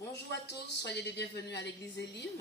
Bonjour à tous, soyez les bienvenus à l'église Elim.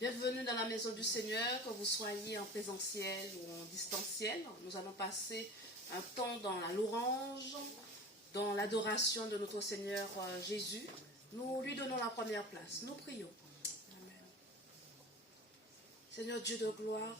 Bienvenue dans la maison du Seigneur, que vous soyez en présentiel ou en distanciel. Nous allons passer un temps dans la louange, dans l'adoration de notre Seigneur Jésus. Nous lui donnons la première place. Nous prions. Amen. Seigneur Dieu de gloire,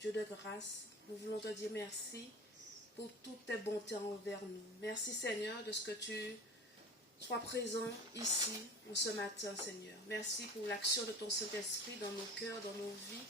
Dieu de grâce, nous voulons te dire merci pour toutes tes bontés envers nous. Merci Seigneur de ce que tu sois présent ici ou ce matin, Seigneur. Merci pour l'action de ton Saint-Esprit dans nos cœurs, dans nos vies.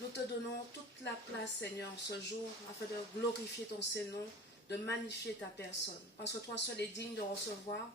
Nous te donnons toute la place, Seigneur, ce jour, afin de glorifier ton Saint-Nom, de magnifier ta personne. Parce que toi seul es digne de recevoir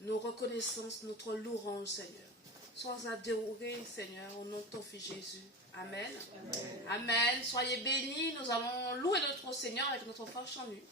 nos reconnaissances, notre louange, Seigneur. Sois adoré, Seigneur, au nom de ton Fils Jésus. Amen. Amen. Amen. Soyez bénis. Nous allons louer notre Seigneur avec notre frère chant nu.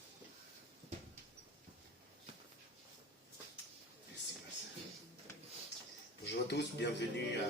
Bonjour à tous, bienvenue à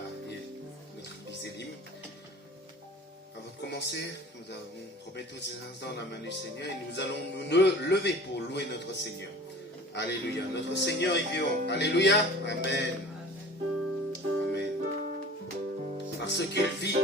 notre église Elim. Avant de commencer, nous allons remettre tous ces instants dans la main du Seigneur et nous allons nous lever pour louer notre Seigneur. Alléluia. Notre Seigneur est vivant. Alléluia. Amen. Amen. Parce qu'il vit,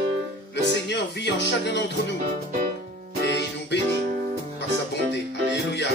le Seigneur vit en chacun d'entre nous et il nous bénit par sa bonté. Alléluia.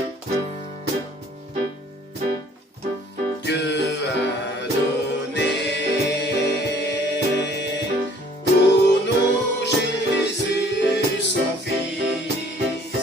Dieu a donné pour nous Jésus son Fils,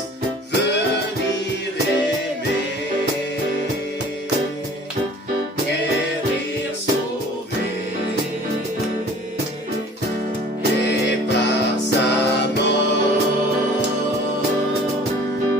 venir aimer, guérir, sauver, et par sa mort,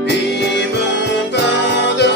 il me pardonne.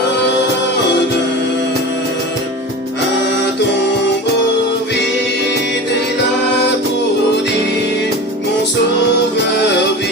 Un tombeau vide est là pour dire mon Sauveur vit.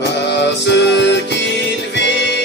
Parce qu'il vit,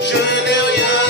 je n'ai rien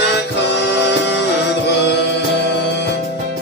à craindre.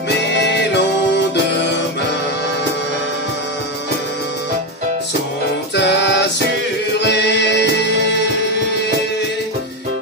Mes lendemains sont assurés.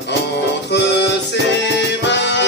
Entre ses mains,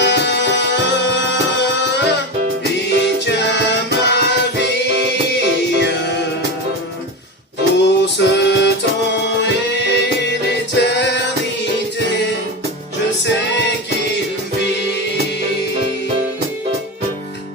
il tient ma vie. Pour ce temps et l'éternité, je sais qu'il vit.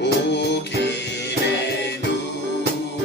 Oh, qu'il est doux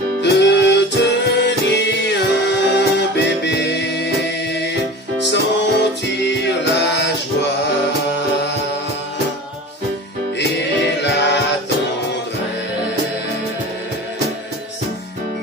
de tenir un bébé, sentir la joie et la tendresse.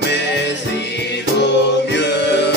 Mais il vaut mieux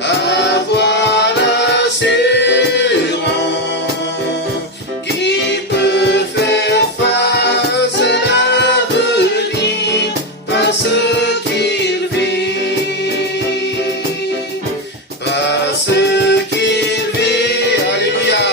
avoir l'assurance qui peut faire face à l'avenir parce qu'il vit. Parce qu'il vit, alléluia,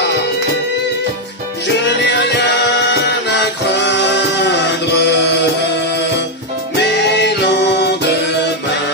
je n'ai rien à craindre. Mes lendemains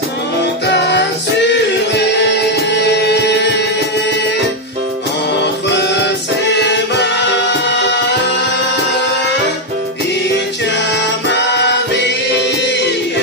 sont assurés. Entre ses mains, il tient ma vie.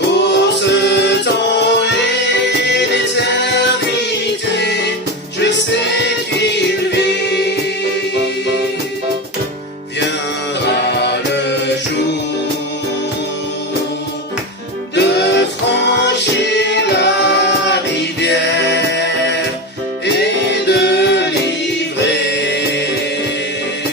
Pour ce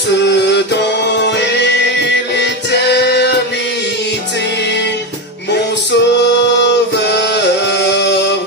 ce temps et l'éternité, mon sauveur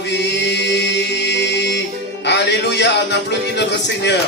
vit. Alléluia, on applaudit notre Seigneur,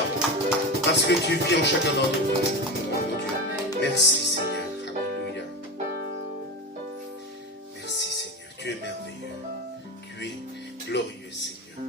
parce que tu vis en chacun d'entre nous, mon Dieu. Merci Seigneur, alléluia. Merci Seigneur, tu es merveilleux, tu es glorieux Seigneur.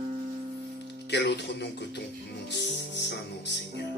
Quel autre nom que ton nom, saint nom Seigneur.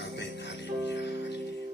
Amen, alléluia, alléluia.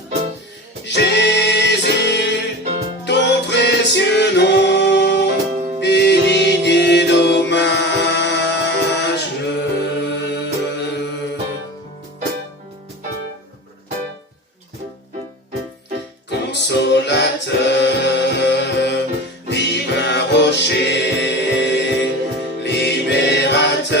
Libérateur,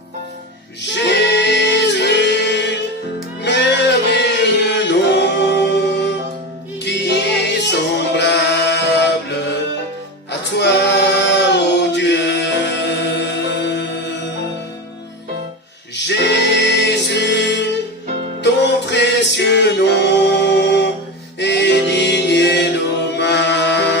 nom est digne d'hommage.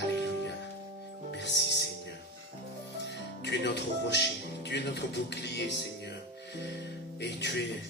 Alléluia. Merci Seigneur. Tu es notre rocher, tu es notre bouclier Seigneur. Et tu es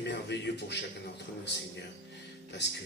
merveilleux pour chacun d'entre nous Seigneur. Parce que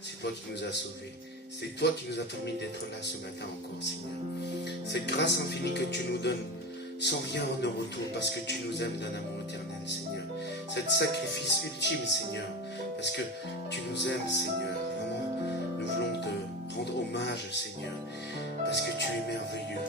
c'est toi qui nous as sauvés. C'est toi qui nous as permis d'être là ce matin encore Seigneur. Cette grâce infinie que tu nous donnes sans rien en retour parce que tu nous aimes d'un amour éternel Seigneur. Cet sacrifice ultime Seigneur. Parce que tu nous aimes Seigneur. Vraiment, nous voulons te rendre hommage Seigneur. Parce que tu es merveilleux.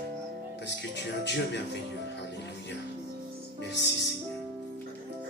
Parce que tu es un Dieu merveilleux. Alléluia. Merci Seigneur.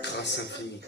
Grâce infinie.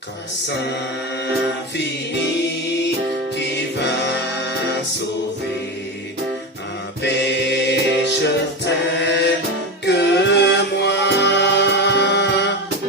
Grâce infinie qui va sauver un pécheur tel que moi.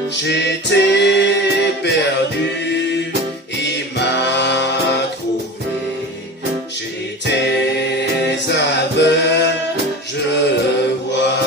J'étais perdu, il m'a trouvé. J'étais aveugle, je vois.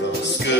Lorsque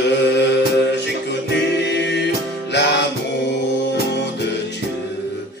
j'ai connu l'amour de Dieu,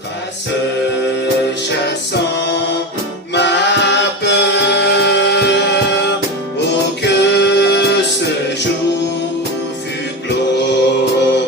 grâce chassant ma peur. Oh, que ce jour fut glorieux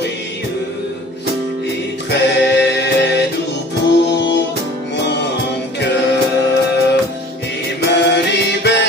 et très doux pour mon cœur. Il me libère,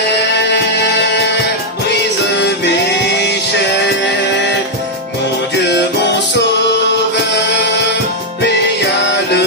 brise mes chaînes. Mon Dieu, mon sauveur, paya le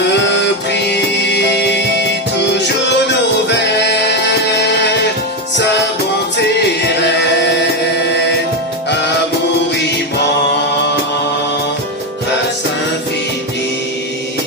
prix, toujours nouvelle, sa bonté règne, amour immense, grâce infinie.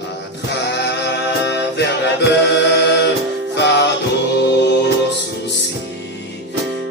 À travers la peur, fardeau, souci,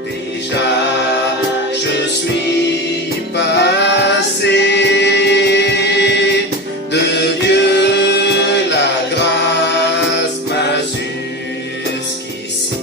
déjà je suis passé. De Dieu la grâce m'a jusqu'ici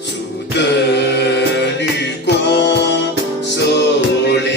soutenu, consolé.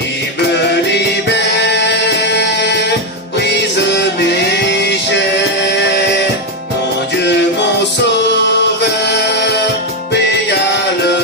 Il me libère, brise mes chaînes. Mon Dieu, mon sauveur, paya le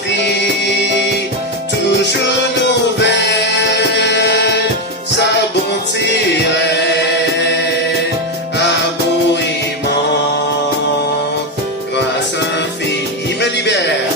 prix, toujours nouvelle, sa bonté règne, amour immense, grâce infinie. Il me libère,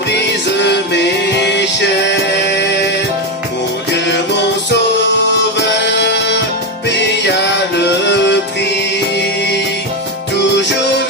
brise mes chaînes. Mon Dieu, mon sauveur, paya le prix, toujours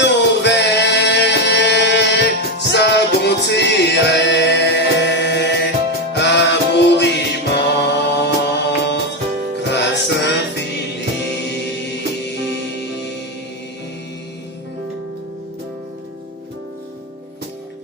nouvelle, sa bonté règne, amour immense, grâce infinie.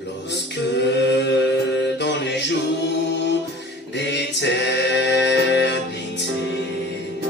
Lorsque dans les jours d'éternité,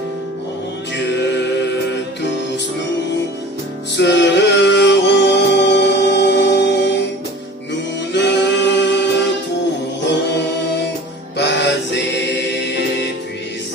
en Dieu tous nous serons, nous ne pourrons pas épuiser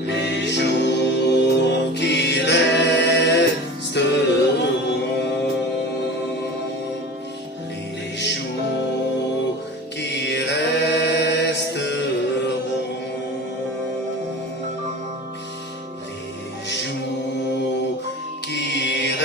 les jours qui resteront. Les jours qui resteront. Les jours qui resteront.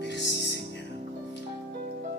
Merci Seigneur.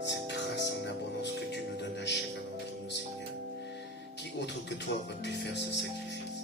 Cette grâce en abondance que tu nous donnes à chacun d'entre nous, Seigneur. Qui autre que toi aurait pu faire ce sacrifice?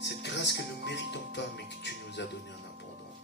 Cette grâce que nous ne méritons pas, mais que tu nous as donnée en abondance.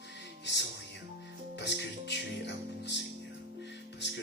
Et sans rien. Parce que tu es amour, Seigneur. Parce que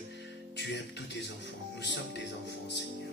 tu aimes tous tes enfants. Nous sommes tes enfants, Seigneur.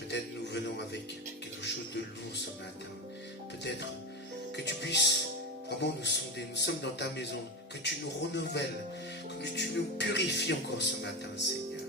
Peut-être nous venons avec quelque chose de lourd ce matin. Peut-être que tu puisses vraiment nous sonder. Nous sommes dans ta maison. Que tu nous renouvelles. Que tu nous purifies encore ce matin, Seigneur.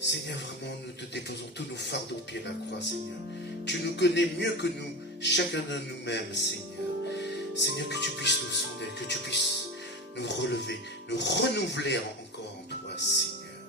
Seigneur, vraiment, nous te déposons tous nos fardeaux au pied de la croix, Seigneur. Tu nous connais mieux que nous, chacun de nous-mêmes, Seigneur. Seigneur, que tu puisses nous sonder, que tu puisses nous relever, nous renouveler encore en toi, Seigneur.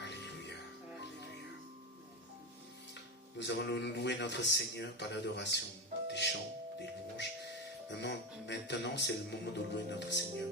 Alléluia, alléluia. Nous allons louer notre Seigneur par l'adoration des chants, des louanges. Maintenant, c'est le moment de louer notre Seigneur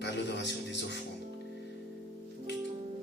par l'adoration des offrandes.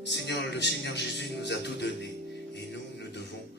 Seigneur, le Seigneur Jésus nous a tout donné et nous devons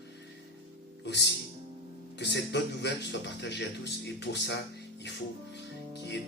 aussi que cette bonne nouvelle soit partagée à tous, et pour ça, il faut qu'il y ait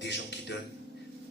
des gens qui donnent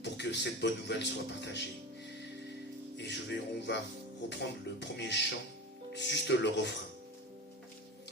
pour que cette bonne nouvelle soit partagée. Et on va reprendre le premier chant, juste le refrain,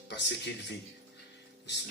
parce qu'il vit.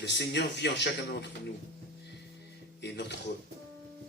Le Seigneur vit en chacun d'entre nous, et notre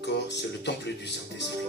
corps, c'est le temple du Saint-Esprit.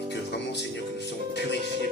Et que vraiment, Seigneur, que nous sommes purifiés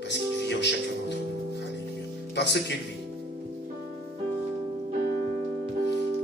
parce qu'il vit en chacun d'entre nous. Alléluia. Parce qu'il vit.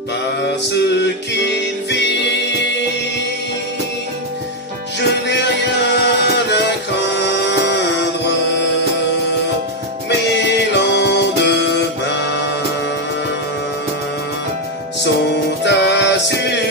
Parce qu'il vit, je n'ai rien à craindre. Mes lendemains sont assurés.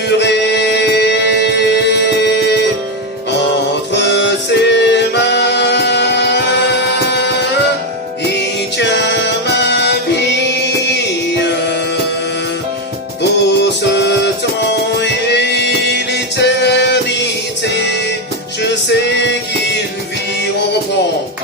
C'est qu'il vit, on reprend.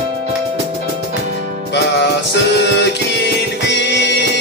Parce qu'il vit,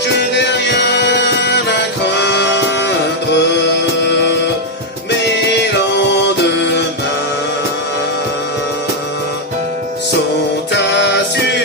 je n'ai rien à craindre. Mes lendemains sont assurés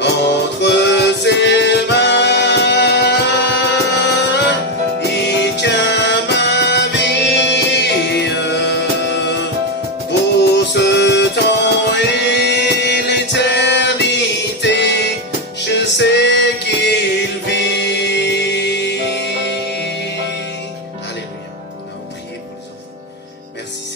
entre ses mains.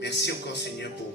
Merci encore, Seigneur, pour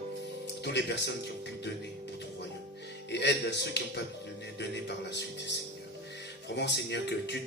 toutes les personnes qui ont pu donner pour ton royaume. Et aide ceux qui n'ont pas donné par la suite, Seigneur. Vraiment, Seigneur, que tu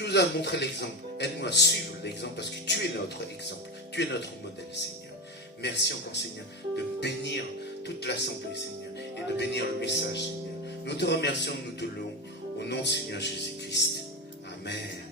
nous as montré l'exemple. Aide-nous à suivre l'exemple parce que tu es notre exemple. Tu es notre modèle, Seigneur. Merci encore, Seigneur, de bénir toute l'assemblée, Seigneur, et de bénir le message, Seigneur. Nous te remercions, nous te louons. Au nom, Seigneur Jésus-Christ. Amen.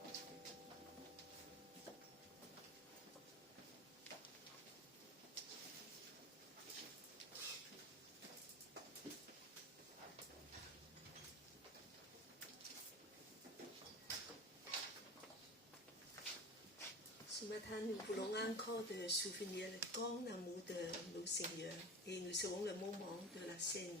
Ce matin, nous voulons encore de souvenir le grand amour de nos seigneurs et nous avons le moment de la scène.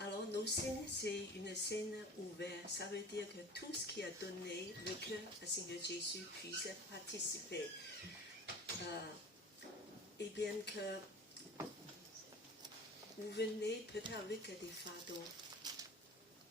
Alors, nos scènes, c'est une scène ouverte. Ça veut dire que tout ce qui a donné le cœur à Seigneur Jésus puisse participer. Et bien que vous venez peut-être avec des fardeaux,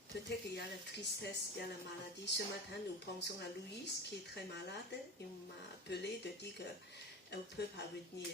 peut-être qu'il y a la tristesse, il y a la maladie. Ce matin, nous pensons à Louise qui est très malade. Il m'a appelé de dire qu'elle ne peut pas venir.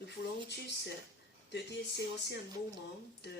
Nous voulons juste de dire que c'est aussi un moment de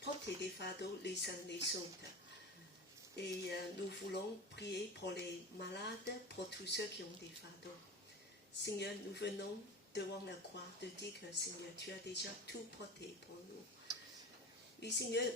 porter des fardeaux les uns les autres. Et nous voulons prier pour les malades, pour tous ceux qui ont des fardeaux. Seigneur, nous venons devant la croix de dire que Seigneur, tu as déjà tout porté pour nous. Oui, Seigneur,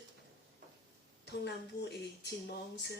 ton amour est immense.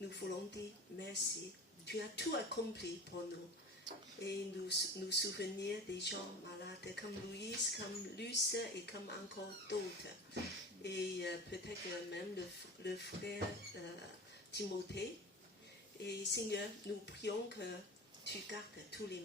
Nous voulons dire merci. Tu as tout accompli pour nous. Et nous souvenir des gens malades comme Louise, comme Luce et comme encore d'autres. Et peut-être même le frère Timothée. Et Seigneur, nous prions que tu gardes tous les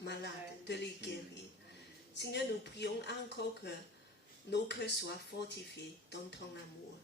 malades, de les guérir. Seigneur, nous prions encore que nos cœurs soient fortifiés dans ton amour.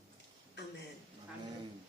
Amen. Amen.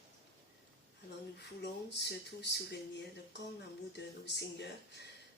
Alors nous voulons surtout souvenir le grand amour de nos Seigneurs.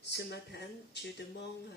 Ce matin, je demande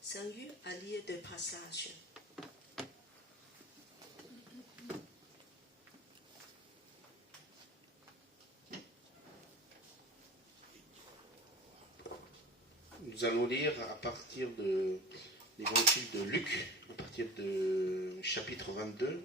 Saint-Yu à lire deux passages. Nous allons lire à partir de l'évangile de Luc, à partir de chapitre 22,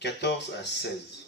14 à 16.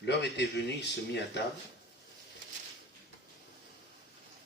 L'heure était venue, il se mit à table,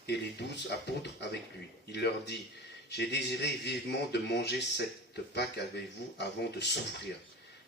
et les 12 apôtres avec lui. Il leur dit, « J'ai désiré vivement de manger cette Pâque avec vous avant de souffrir,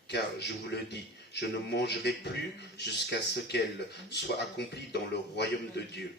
car je vous le dis, je ne mangerai plus jusqu'à ce qu'elle soit accomplie dans le royaume de Dieu. »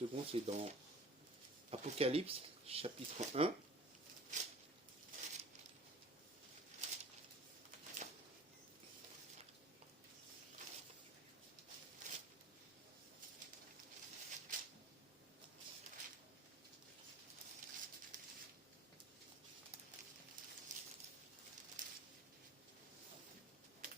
Le second, c'est dans Apocalypse, chapitre 1.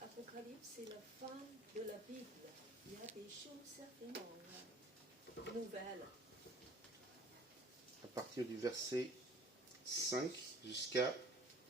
L'Apocalypse, c'est la fin de la Bible. Il y a des choses certainement nouvelles. À partir du verset 5 jusqu'à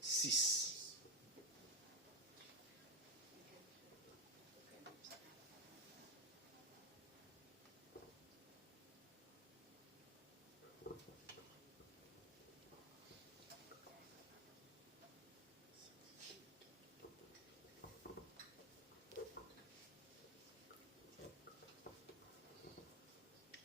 6.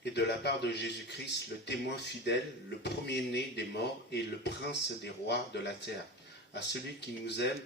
Et de la part de Jésus-Christ, le témoin fidèle, le premier-né des morts et le prince des rois de la terre, à celui qui nous aime,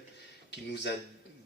qui nous a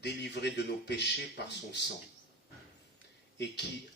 délivrés de nos péchés par son sang, et qui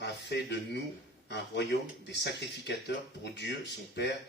a fait de nous un royaume des sacrificateurs pour Dieu, son Père.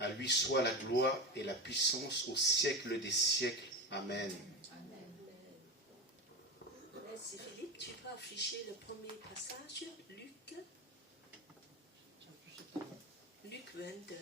À lui soit la gloire et la puissance au siècle des siècles. Amen. Merci Philippe. Tu peux afficher le premier passage, Luc 22,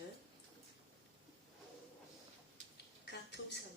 14 à 20.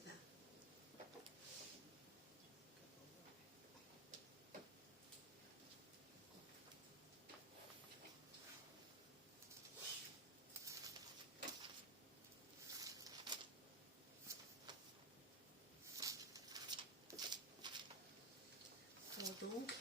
Donc,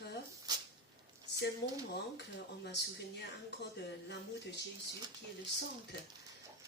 c'est un moment qu'on m'a souvenu encore de l'amour de Jésus qui est le centre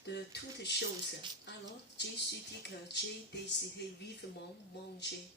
de toutes choses. Alors, Jésus dit que j'ai désiré vivement manger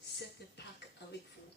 cette Pâque avec vous.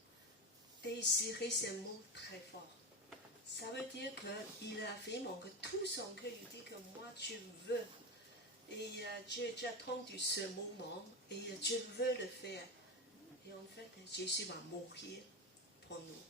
Désirer, c'est un mot très fort. Ça veut dire qu'il a vraiment que tout son cœur, il dit que moi, je veux. Et j'ai attendu ce moment et je veux le faire. Et en fait, Jésus va mourir pour nous.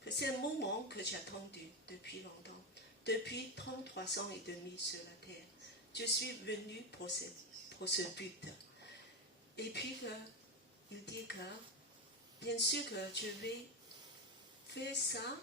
Que c'est un moment que j'ai attendu depuis longtemps. Depuis 33 ans et demi sur la terre. Je suis venu pour ce but. Et puis, il dit que, bien sûr que je vais faire ça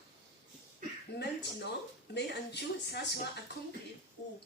maintenant, mais un jour, ça soit accompli où?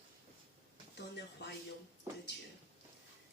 Dans le royaume de Dieu.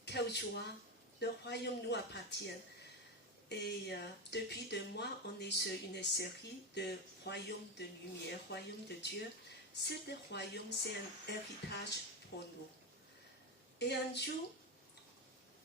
Quelle joie, le royaume nous appartient. Et depuis 2 mois, on est sur une série de royaume de lumière, royaume de Dieu. Cet royaume, c'est un héritage pour nous. Et un jour,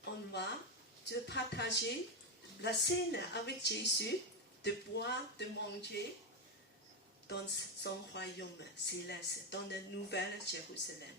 on va de partager la scène avec Jésus, de boire, de manger dans son royaume céleste, dans la nouvelle Jérusalem,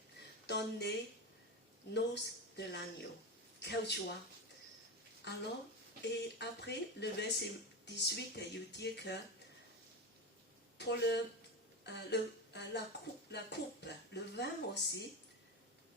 dans les noces de l'agneau. Quelle joie! Alors, et après, le verset 18, il dit que pour la coupe, le vin aussi,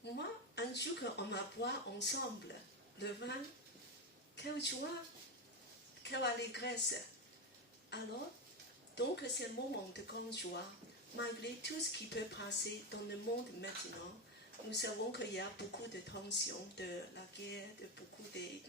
moi, un jour qu'on va boire ensemble, le vin, quelle joie, quelle allégresse. Alors, donc c'est un moment de grande joie. Malgré tout ce qui peut passer dans le monde maintenant, nous savons qu'il y a beaucoup de tensions, de la guerre, de beaucoup des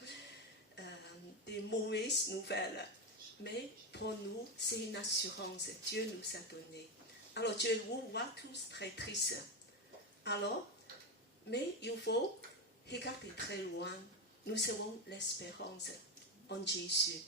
mauvaises nouvelles. Mais pour nous, c'est une assurance que Dieu nous a donnée. Alors, Dieu vous voit tous très tristes. Alors, mais il faut regarder très loin. Nous avons l'espérance en Jésus.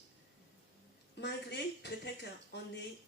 Malgré peut-être qu'on est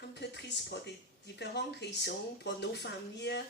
un peu triste pour des différentes raisons, pour nos familles,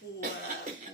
pour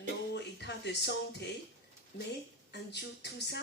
nos états de santé, mais un jour tout ça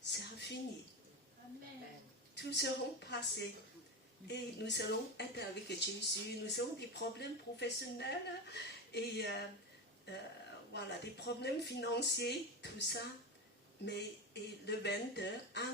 sera fini. Amen. Tout sera passé et nous allons être avec Jésus. Nous avons des problèmes professionnels et voilà, des problèmes financiers, tout ça. Mais et le 22,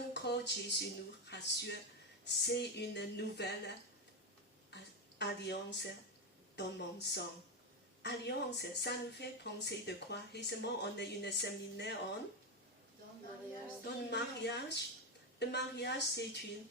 encore Jésus nous rassure, c'est une nouvelle alliance dans mon sang. Alliance, ça nous fait penser de quoi? Récemment, on a eu un séminaire dans le mariage. Le mariage, c'est une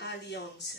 alliance.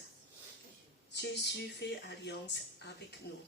Jésus fait alliance avec nous.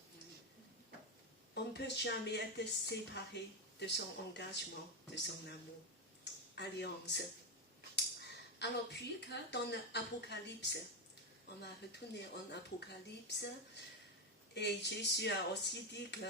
On ne peut jamais être séparé de son engagement, de son amour. Alliance. Alors puis, dans l'Apocalypse, on va retourner en Apocalypse, et Jésus a aussi dit que,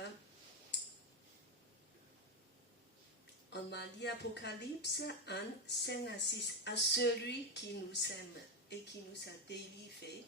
on m'a dit Apocalypse 1, 5 à 6, à celui qui nous aime et qui nous a délivrés,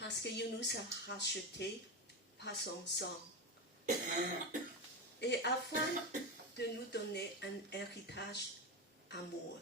parce qu'il nous a rachetés par son sang, et afin de nous donner un héritage amour.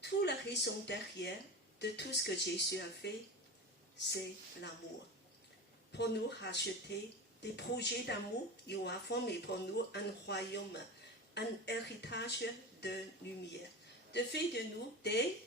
Toute la raison derrière de tout ce que Jésus a fait, c'est l'amour. Pour nous racheter, des projets d'amour, il a formé pour nous un royaume, un héritage de lumière, de fait de nous des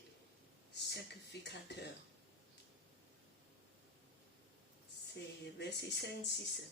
sacrificateurs. C'est verset 5-6.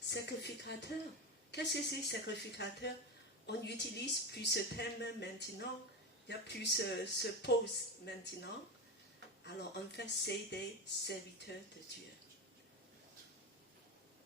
Sacrificateurs. Qu'est-ce que c'est sacrificateur? On utilise plus ce terme maintenant, il y a plus ce pose maintenant. Alors en fait, c'est des serviteurs de Dieu.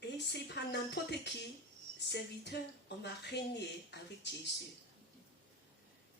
Et c'est pas n'importe qui serviteur, on va régner avec Jésus.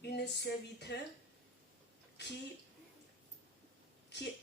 Une serviteur qui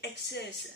exerce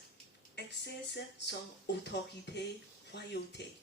son autorité, royauté,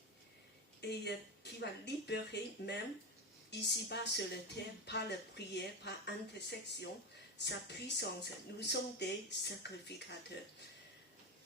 et qui va libérer même ici-bas sur la terre par la prière, par intercession, sa puissance. Nous sommes des sacrificateurs,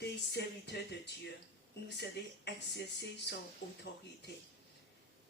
des serviteurs de Dieu. Nous allons exercer son autorité.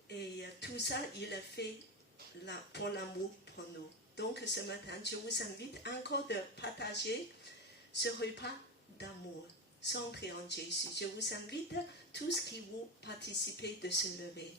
Et tout ça, il a fait pour l'amour pour nous. Donc ce matin, je vous invite encore de partager ce repas d'amour, centré en Jésus. Je vous invite tous qui vous participez de se lever.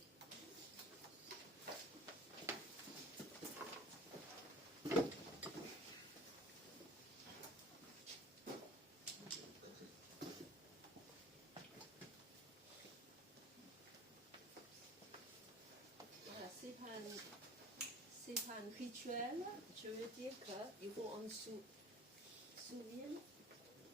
C'est pas un rituel, je veux dire qu'il faut en souvenir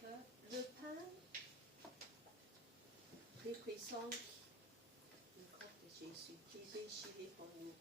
que le pain représente le corps de Jésus qui est déchiré pour nous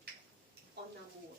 en amour.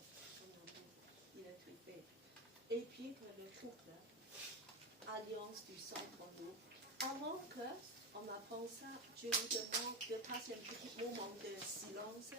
Il a tout fait. Et puis que le couple, alliance du sang pour nous. Avant qu'on apprend ça, je vous demande de passer un petit moment de silence,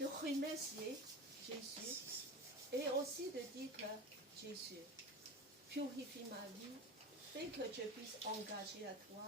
de remercier Jésus et aussi de dire que Jésus purifie ma vie, fait que je puisse engager à toi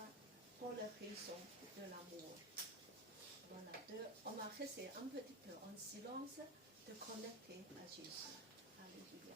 pour la raison de l'amour. Voilà, on va rester un petit peu en silence, de connecter à Jésus. Alléluia.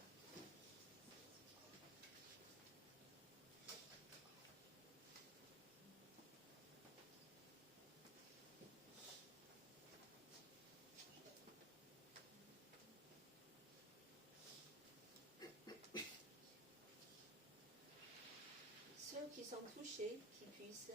Ceux qui sont touchés, qui puissent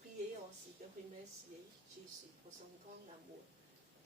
prier aussi de remercier Jésus pour son grand amour,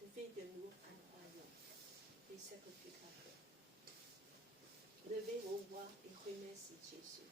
de faire de nous un royaume. Et et sacrificateur. Levez vos voix et remerciez Jésus.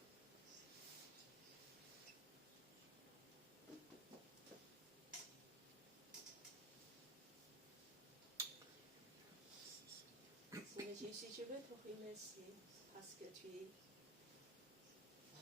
Seigneur Jésus, je veux te remercier parce que tu es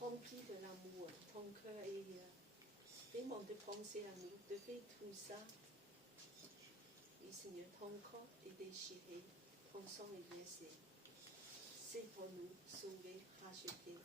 rempli de l'amour. Ton cœur est vraiment de penser à nous, de faire tout ça. Et Seigneur, ton corps est déchiré, ton sang est versé. C'est pour nous sauver, racheter,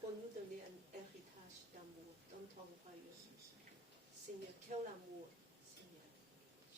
pour nous donner un héritage d'amour dans ton royaume. Seigneur, quel amour, Seigneur.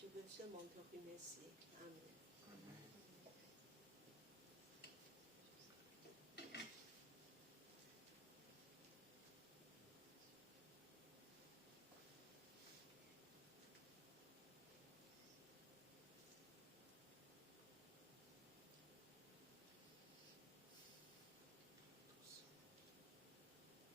Je veux seulement te remercier. Amen.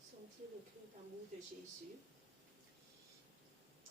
Sentir le cœur d'amour de Jésus,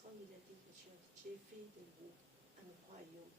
comme il a dit que j'ai fait de vous un royaume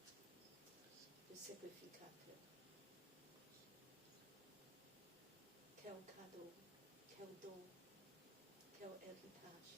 de sacrificateurs. Quel cadeau, quel don, quel héritage.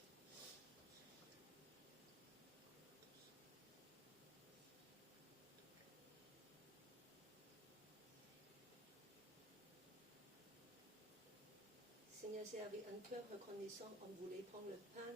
Seigneur, c'est avec un cœur reconnaissant qu'on voulait prendre le pain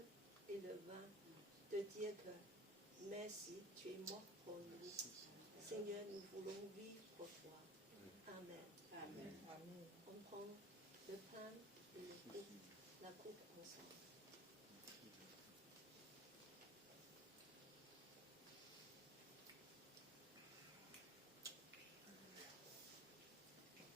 et le vin, de dire que merci, tu es mort pour nous. Seigneur, nous voulons vivre pour toi. Amen. Amen. On prend le pain et la coupe ensemble.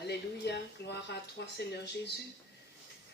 Alléluia, gloire à toi Seigneur Jésus.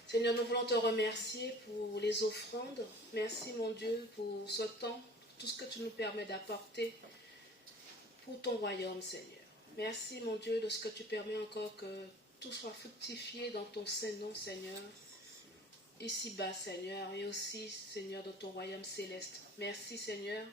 Seigneur, nous voulons te remercier pour les offrandes. Merci mon Dieu pour ce temps, tout ce que tu nous permets d'apporter pour ton royaume Seigneur. Merci mon Dieu de ce que tu permets encore que tout soit fructifié dans ton Saint-Nom Seigneur. Ici-bas Seigneur et aussi Seigneur de ton royaume céleste. Merci Seigneur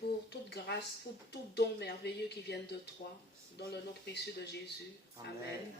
pour toute grâce, pour tout don merveilleux qui viennent de toi. Dans le nom précieux de Jésus. Amen.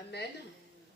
Amen.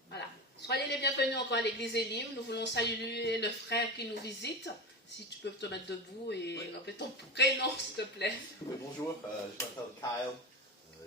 Voilà. Soyez les bienvenus encore à l'église Elim. Nous voulons saluer le frère qui nous visite. Si tu peux te mettre debout et rappeler ton prénom, s'il te plaît. Oui, bonjour, je m'appelle Kyle.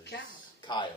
Kyle. Kyle.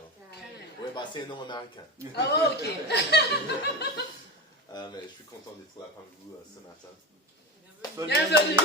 Oui, bah, c'est un nom américain. Oh, ok. Mais je suis content d'être là parmi vous ce matin. Bienvenue.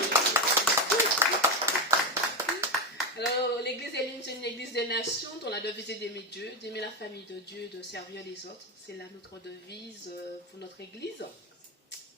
Alors, l'église Elim, c'est une église des nations dont la devise est d'aimer Dieu, d'aimer la famille de Dieu, de servir les autres. C'est là notre devise pour notre église.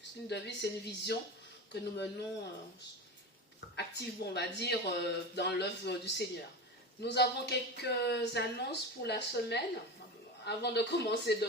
C'est une devise, c'est une vision que nous menons activement, on va dire, dans l'œuvre du Seigneur. Nous avons quelques annonces pour la semaine. Avant de commencer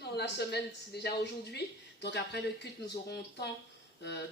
Non, la semaine, c'est déjà aujourd'hui. Donc après le culte, nous aurons temps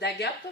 d'agape.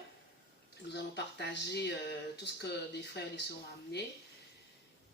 Nous allons partager tout ce que des frères et des sœurs ont amené.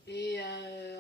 Et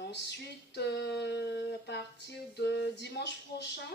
ensuite, à partir de dimanche prochain,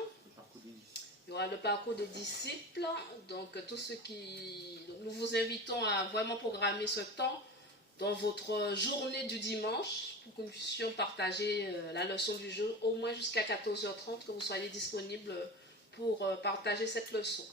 il y aura le parcours des disciples. Donc, tous ceux qui... Nous vous invitons à vraiment programmer ce temps dans votre journée du dimanche pour que nous puissions partager la leçon du jour, au moins jusqu'à 14h30, que vous soyez disponibles pour partager cette leçon.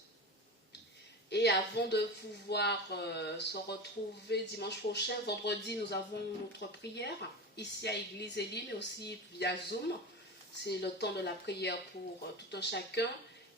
Et avant de pouvoir se retrouver dimanche prochain, vendredi, nous avons notre prière ici à Église Elim, mais aussi via Zoom. C'est le temps de la prière pour tout un chacun.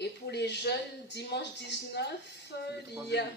Et pour les jeunes, dimanche 19, il y a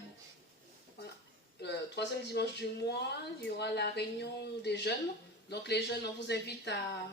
le troisième dimanche du mois, il y aura la réunion des jeunes. Donc les jeunes, on vous invite à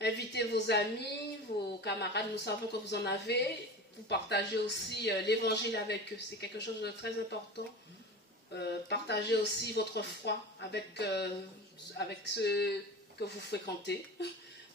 inviter vos amis, vos camarades. Nous savons que vous en avez. Vous partagez aussi l'évangile avec eux. C'est quelque chose de très important. Partagez aussi votre foi avec ceux que vous fréquentez.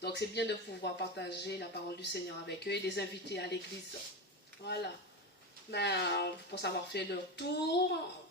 Donc c'est bien de pouvoir partager la parole du Seigneur avec eux et les inviter à l'église. Voilà. Pour savoir faire leur tour,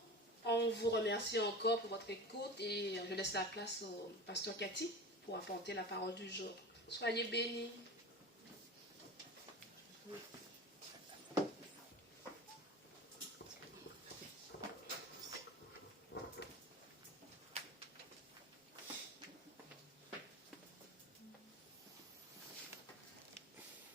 on vous remercie encore pour votre écoute et je laisse la place au pasteur Cathy pour apporter la parole du jour. Soyez bénis.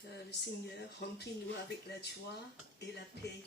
Que le Seigneur remplit-nous avec la joie et la paix.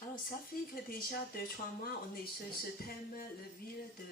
Alors, ça fait que déjà 2-3 mois, on est sur ce thème, la ville de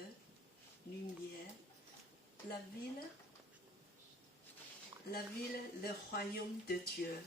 lumière. La ville, le royaume de Dieu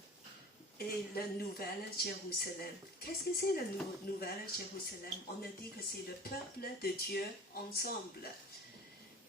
et la nouvelle Jérusalem. Qu'est-ce que c'est la nouvelle Jérusalem? On a dit que c'est le peuple de Dieu ensemble.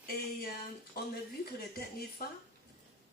Et on a vu que la dernière fois,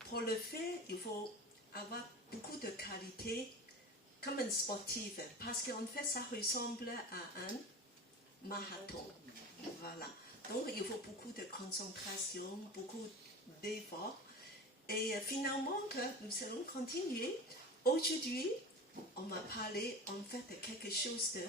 pour le faire, il faut avoir beaucoup de qualité comme un sportif, parce qu'en fait, ça ressemble à un marathon. Voilà. Donc, il faut beaucoup de concentration, beaucoup d'efforts. Et finalement, que nous allons continuer. Aujourd'hui, on m'a parlé en fait de quelque chose de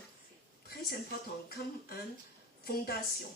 très important, comme une fondation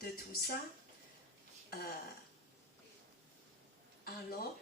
de tout ça. Alors,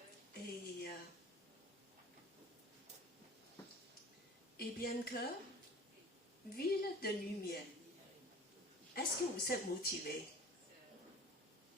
et bien que, ville de lumière, est-ce que vous êtes motivé?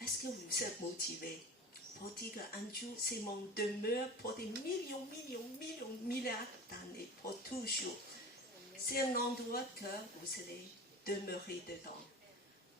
Est-ce que vous êtes motivé pour dire qu'un jour, c'est mon demeure pour des millions, milliards d'années, pour toujours. C'est un endroit que vous allez demeurer dedans.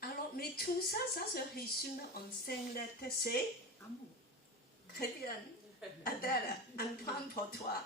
Alors, mais tout ça, ça se résume en 5 lettres, c'est amour. Très bien. Adèle, un point pour toi.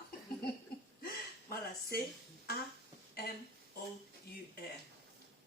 Voilà, c'est A-M-O-U-R.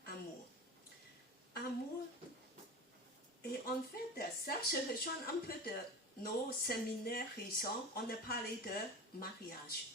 Amour. Amour. Et en fait, ça se rejoint un peu de nos séminaires récents. On a parlé de mariage.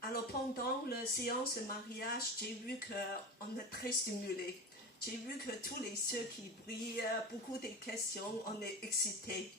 Alors, pendant la séance de mariage, j'ai vu qu'on est très stimulé. J'ai vu que tous les yeux qui brillent, beaucoup de questions, on est excités.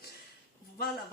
Voilà.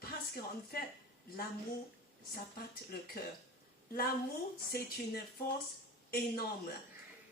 Parce qu'en fait, l'amour, ça batte le cœur. L'amour, c'est une force énorme.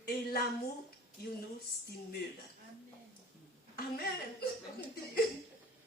Et l'amour, il nous stimule. Amen.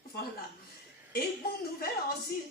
Voilà. Et bonne nouvelle aussi,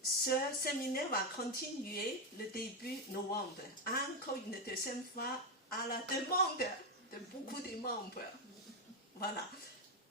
ce séminaire va continuer le début novembre. Encore une deuxième fois à la demande de beaucoup de membres. Voilà.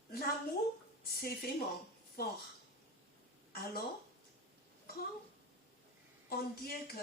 L'amour, c'est vraiment fort. Alors, quand on dit que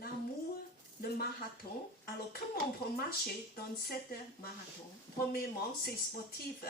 l'amour, le marathon, alors comment on peut marcher dans cette marathon? Premièrement, c'est sportif.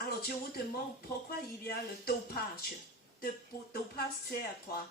Alors je vous demande pourquoi il y a le dopage. Le dopage, c'est à quoi?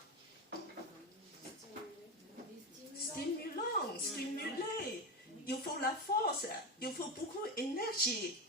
Stimuler. Il faut la force, il faut beaucoup d'énergie.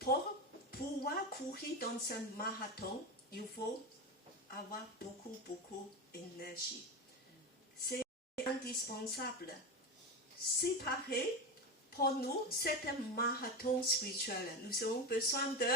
Pour pouvoir courir dans ce marathon, il faut avoir beaucoup d'énergie. C'est indispensable. C'est pareil pour nous, c'est un marathon spirituel. Nous avons besoin de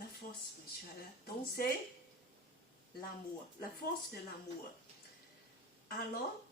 la force spirituelle. Donc, c'est l'amour, la force de l'amour. Alors,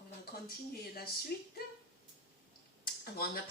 on va continuer la suite. Alors, on a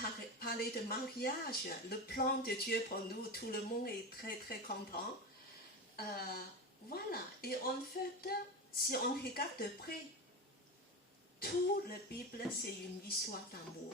parlé de mariage, le plan de Dieu pour nous, tout le monde est très très content. Voilà, et en fait, si on regarde de près, toute la Bible, c'est une histoire d'amour.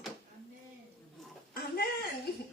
Amen.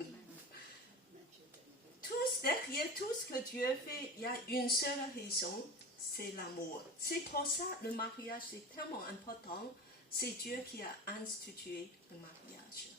Derrière tout ce que Dieu fait, il y a une seule raison, c'est l'amour. C'est pour ça que le mariage est tellement important. C'est Dieu qui a institué le mariage.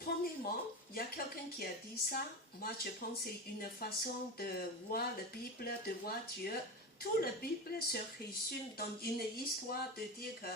Premièrement, il y a quelqu'un qui a dit ça. Moi, je pense que c'est une façon de voir la Bible, de voir Dieu. Toute la Bible se résume dans une histoire de dire que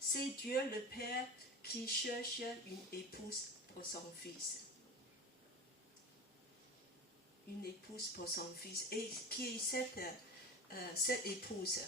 c'est Dieu le Père qui cherche une épouse pour son fils. Une épouse pour son fils. Et qui est cette épouse?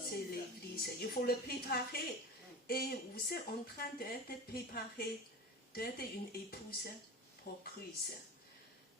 C'est l'Église. Il faut le préparer. Et vous êtes en train d'être préparé, d'être une épouse pour Christ.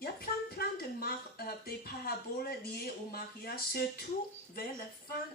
Il y a plein de paraboles liées au mariage, surtout vers la fin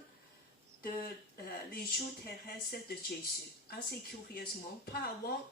des jours terrestres de Jésus. Assez curieusement, pas avant,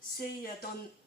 c'est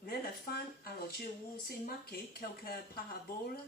vers la fin. Alors, je vous ai marqué quelques paraboles.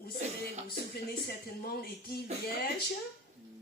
Vous vous souvenez certainement les 10 vierges.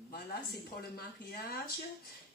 Voilà, c'est pour le mariage.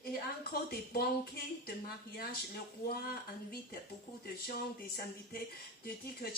Et encore des banquets de mariage. Le roi invite beaucoup de gens, des invités, de dire que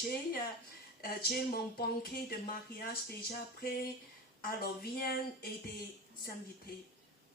j'ai mon banquet de mariage déjà prêt. Alors viens, et des invités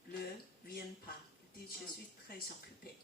ne viennent pas. Ils disent, je suis très occupé.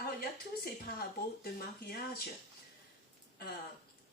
Alors il y a tous ces paraboles de mariage.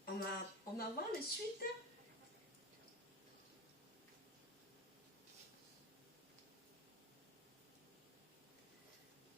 On va voir la suite.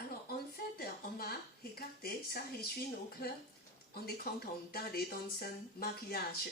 Alors, en fait, on va regarder, ça réjouit nos cœurs. On est content d'aller dans un mariage.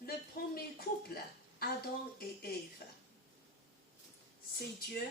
Le premier couple, Adam et Ève, c'est Dieu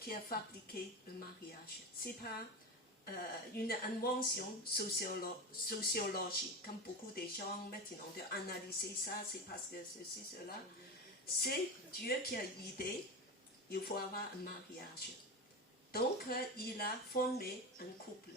qui a fabriqué le mariage. Ce n'est pas une invention sociologique, comme beaucoup de gens maintenant d'analyser ça, c'est parce que ceci, cela. C'est Dieu qui a idée. Il faut avoir un mariage. Donc, il a formé un couple.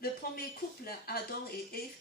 Le premier couple, Adam et Ève,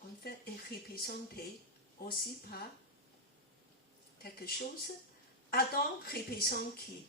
en fait, est représenté aussi par quelque chose. Adam représente qui?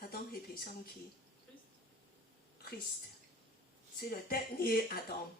Adam représente qui? Christ. C'est le dernier Adam.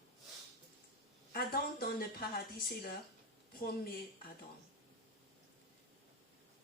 Adam dans le paradis, c'est le premier Adam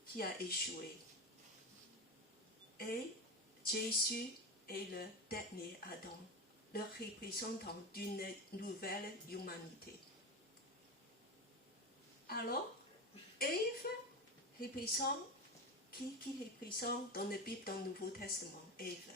qui a échoué. Et Jésus est le dernier Adam, le représentant d'une nouvelle humanité. Alors, Ève représente qui représente dans la Bible, dans le Nouveau Testament? Ève.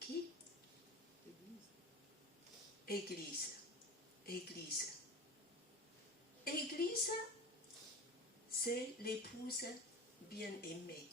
Qui? Église. Église. Église, c'est l'épouse bien-aimée.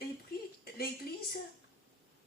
Et puis, l'Église,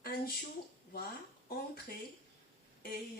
un jour, va entrer et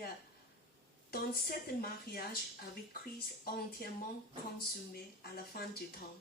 dans ce mariage avec Christ entièrement consumé à la fin du temps.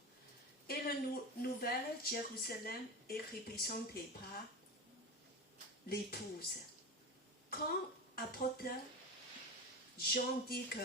Et la nouvelle Jérusalem est représentée par l'épouse. Quand apôtre Jean dit que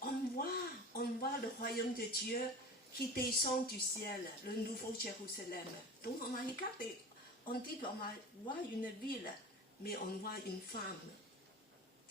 on voit le royaume de Dieu qui descend du ciel, le nouveau Jérusalem. Donc on a regardé, on dit qu'on voit une ville, mais on voit une femme.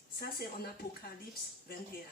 Ça c'est en Apocalypse 21.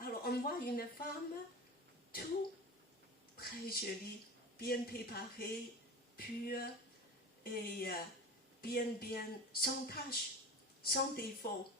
Alors on voit une femme tout très jolie, bien préparée, pure et bien, sans tache, sans défaut.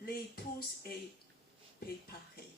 L'épouse est préparée.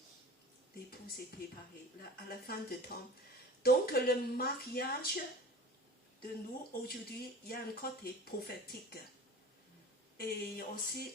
L'épouse est préparée à la fin du temps. Donc le mariage de nous aujourd'hui, il y a un côté prophétique et aussi,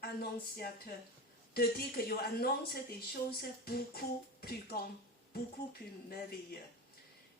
annonciateur de dire qu'il annonce des choses beaucoup plus grandes, beaucoup plus merveilleuses.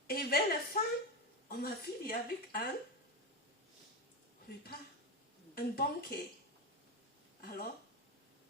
Et vers la fin, on m'a fini avec un repas, un banquet. Alors,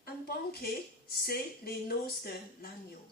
un banquet, c'est les noces de l'agneau.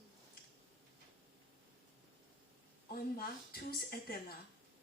On va tous être là.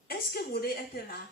Est-ce que vous voulez être là?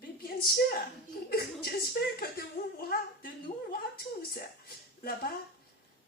Mais bien sûr. J'espère que de nous voir tous. Là-bas,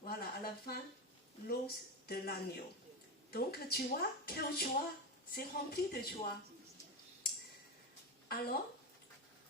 voilà, à la fin, l'os de l'agneau. Donc, tu vois, quelle joie, c'est rempli de joie. Alors,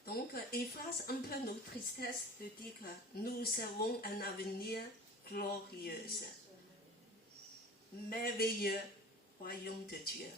donc, efface un peu nos tristesses de dire que nous avons un avenir glorieux, merveilleux royaume de Dieu.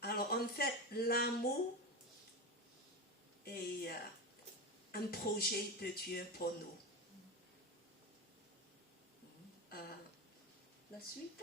Alors, en fait, l'amour est un projet de Dieu pour nous. La suite.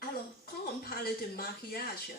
Alors, quand on parle de mariage,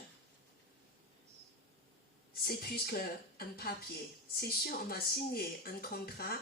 c'est plus qu'un papier. C'est sûr, on va signer un contrat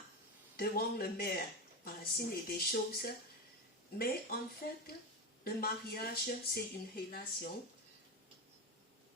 devant le maire, on va signer des choses, mais en fait, le mariage, c'est une relation.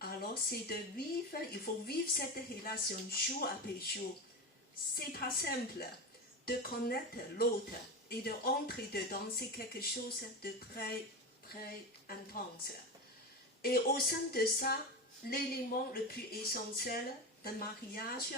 Alors, c'est de vivre, il faut vivre cette relation jour après jour. C'est pas simple de connaître l'autre et de entrer dedans, c'est quelque chose de très, très intense. Et au sein de ça, l'élément le plus essentiel d'un mariage,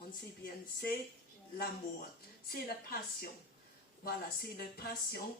on sait bien, c'est l'amour, c'est la passion. Voilà, c'est la passion,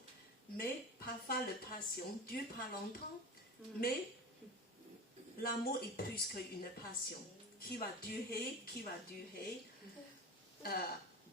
mais parfois la passion dure pas longtemps, mais l'amour est plus qu'une passion qui va durer.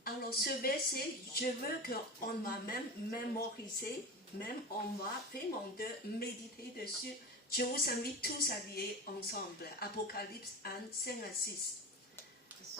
Alors ce verset, je veux qu'on va même mémoriser, même on va vraiment méditer dessus. Je vous invite tous à lire ensemble. Apocalypse 1, 5 à 6.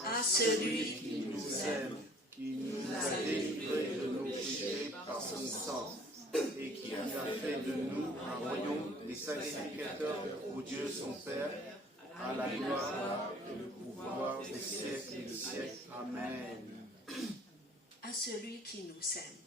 À celui qui nous aime, qui nous a délivrés de nos péchés par son sang, et qui a fait de nous un royaume des sacrificateurs pour Dieu son Père, à la gloire et le pouvoir des siècles et des siècles. Amen. À celui qui nous aime.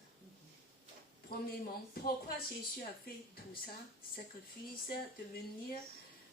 Premièrement, pourquoi Jésus a fait tout ça, sacrifice, de venir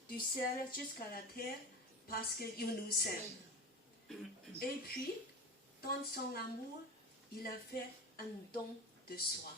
du ciel jusqu'à la terre? Parce qu'il nous aime. Et puis, dans son amour, il a fait un don de soi.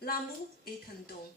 L'amour est un don.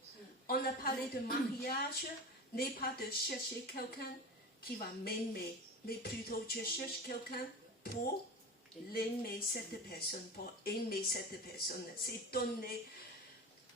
On a parlé de mariage, n'est pas de chercher quelqu'un qui va m'aimer, mais plutôt je cherche quelqu'un pour l'aimer cette personne, pour aimer cette personne. C'est donner.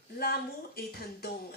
L'amour est un don.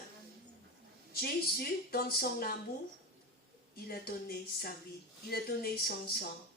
Jésus, dans son amour, il a donné sa vie, il a donné son sang.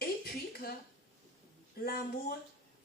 Et puis que l'amour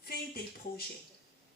fait des projets.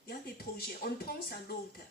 Il y a des projets, on pense à l'autre,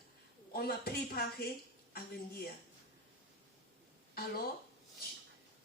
on va préparer à venir. Alors,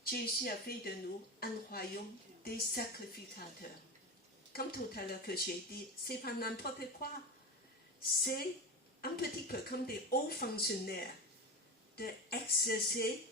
Jésus a fait de nous un royaume des sacrificateurs. Comme tout à l'heure que j'ai dit, c'est pas n'importe quoi. C'est un petit peu comme des hauts fonctionnaires d'exercer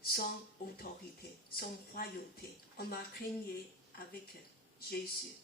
son autorité, son royauté. On va régner avec Jésus.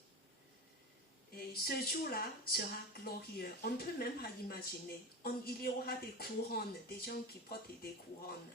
Et ce jour-là sera glorieux. On ne peut même pas imaginer. Il y aura des couronnes, des gens qui portent des couronnes.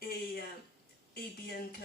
Et bien que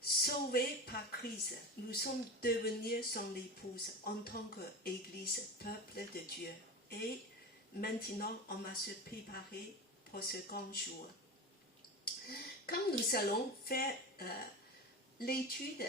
sauvés par Christ, nous sommes devenus son épouse en tant qu'Église, peuple de Dieu. Et maintenant, on va se préparer pour ce grand jour. Comme nous allons faire l'étude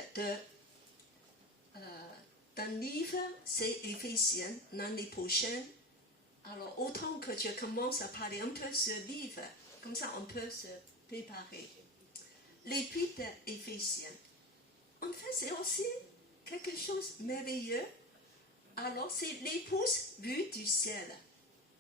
d'un livre, c'est Éphésiens, l'année prochaine. Alors, autant que je commence à parler un peu de ce livre, comme ça on peut se préparer. L'épître Éphésiens. En fait, c'est aussi quelque chose de merveilleux. Alors, c'est l'épouse vue du ciel.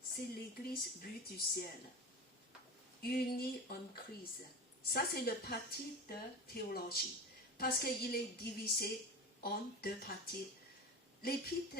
C'est l'église vue du ciel. Unie en Christ. Ça, c'est le parti de théologie. Parce qu'il est divisé en deux parties. L'épître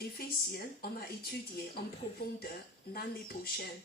d'Éphésiens, on va étudier en profondeur l'année prochaine.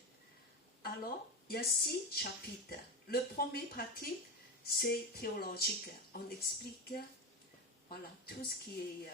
Alors, il y a 6 chapitres. Le premier partie, c'est théologique. On explique voilà, tout ce qui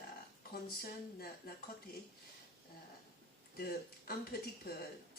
concerne le côté un petit peu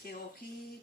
théorie,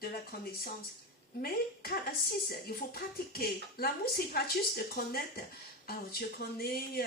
de la connaissance. Mais quand assise, il faut pratiquer. L'amour, c'est pas juste de connaître. Alors, je connais,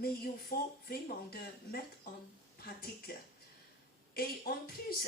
mais il faut vraiment de mettre en pratique. Et en plus,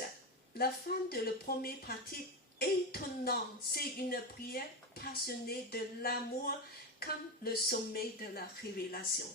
la fin de la première partie, étonnant, c'est une prière passionnée de l'amour comme le sommet de la révélation.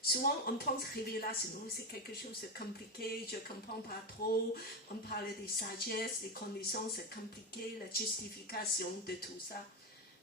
Souvent, on pense révélation, c'est quelque chose de compliqué, je ne comprends pas trop. On parle des sagesses, des connaissances compliquées, la justification de tout ça.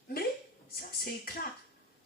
Mais ça, c'est clair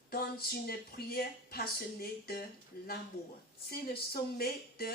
dans une prière passionnée de l'amour. C'est le sommet de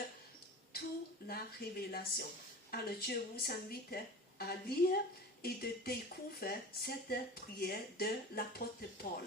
toute la révélation. Alors, je vous invite à lire et de découvrir cette prière de l'apôtre Paul.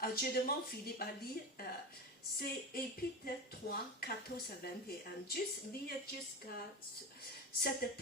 Alors, je demande Philippe à lire. C'est Épître 3, 14 à 21. Juste lire jusqu'à cette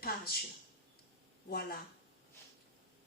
page. Voilà.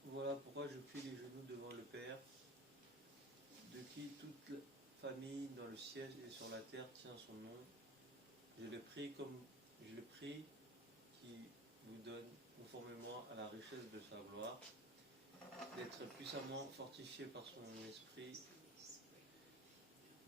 Voilà pourquoi je plie les genoux devant le Père, de qui toute la famille dans le ciel et sur la terre tient son nom. Je le prie qui vous donne, conformément à la richesse de sa gloire, d'être puissamment fortifié par son esprit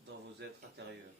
dans vos êtres intérieurs.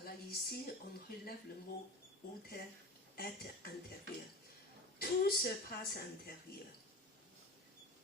Alors ici, on relève le mot être intérieur. Tout se passe à l'intérieur.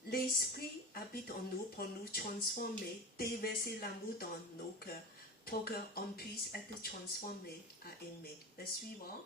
L'esprit habite en nous pour nous transformer, déverser l'amour dans nos cœurs, pour qu'on puisse être transformé à aimer. Le suivant.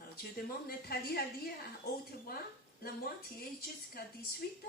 Alors je demande Nathalie à lire à haute voix la moitié jusqu'à 18.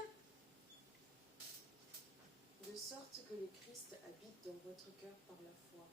De sorte que le Christ habite dans votre cœur par la foi.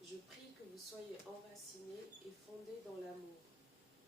Je prie que vous soyez enracinés et fondés dans l'amour,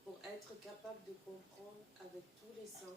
pour être capables de comprendre avec tous les saints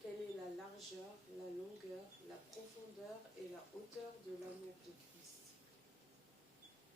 quelle est la largeur, la longueur, la profondeur et la hauteur de l'amour de Christ.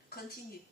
Continue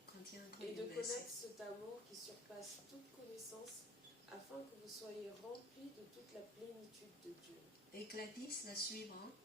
Et de connaître cet amour qui surpasse toute connaissance, afin que vous soyez remplis de toute la plénitude de Dieu. Et Gladys, la suivante.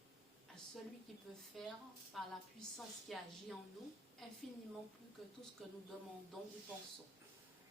À celui qui peut faire, par la puissance qui agit en nous, infiniment plus que tout ce que nous demandons ou pensons.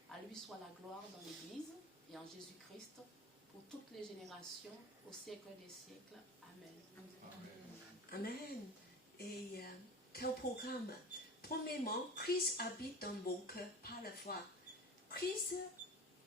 À lui soit la gloire dans l'Église et en Jésus-Christ, pour toutes les générations, au siècle des siècles. Amen. Amen. Et quel programme? Premièrement, Christ habite dans vos cœurs par la foi. Christ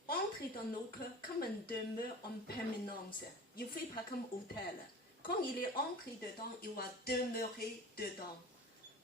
entre dans nos cœurs comme une demeure en permanence. Il ne fait pas comme hôtel. Quand il est entré dedans, il va demeurer dedans.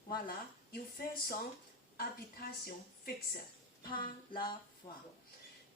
Voilà, il fait son habitation fixe par la foi.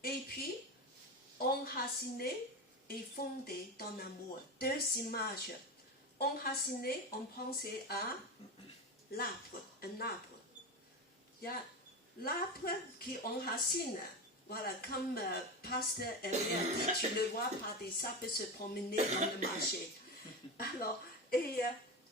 Et puis, enraciné et fondé dans l'amour. Deux images. Enraciné, on pensait à l'arbre, un arbre. Il y a l'arbre qui enracine. Voilà, comme Pasteur Elie a dit, tu le vois par des sapes se promener dans le marché. Alors, et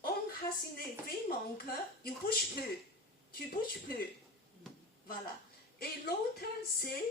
enraciné vraiment que il ne bouge plus. Tu ne bouges plus. Voilà. Et l'autre, c'est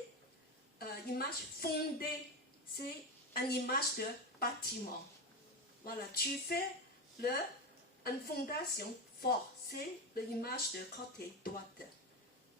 image fondée. C'est une image de bâtiment. Voilà, tu fais une fondation forte. C'est l'image de côté droite.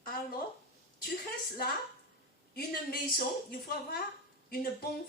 Alors, tu restes là. Une maison, il faut avoir une bonne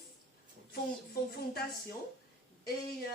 fondation et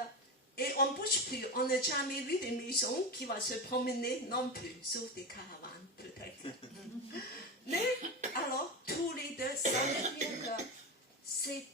on ne bouge plus. On n'a jamais vu des maisons qui vont se promener non plus, sauf des caravanes peut-être. Mais alors, tous les deux, ça veut dire que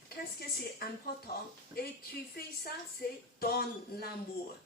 qu'est-ce que c'est important? Et tu fais ça, c'est dans l'amour.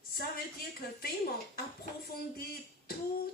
Ça veut dire que vraiment approfondir tout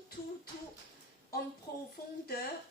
en profondeur,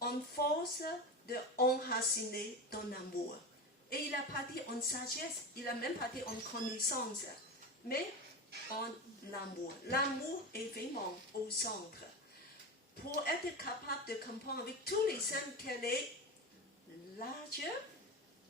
en force de enraciner dans l'amour. Et il n'a pas dit en sagesse, il n'a même pas dit en connaissance, mais en l'amour. L'amour est vraiment au centre. Pour être capable de comprendre avec tous les saints quelle est largeur.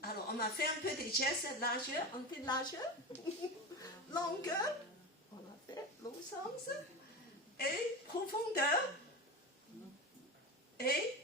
Alors, on a fait un peu des gestes, largeur, on fait largeur, longueur, on a fait l'autre sens, et profondeur, et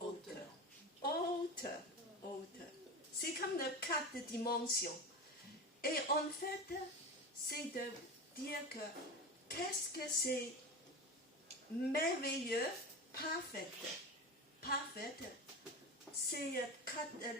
hauteur. C'est comme le 4 dimensions. Et en fait, c'est de dire que qu'est-ce que c'est merveilleux, parfait. C'est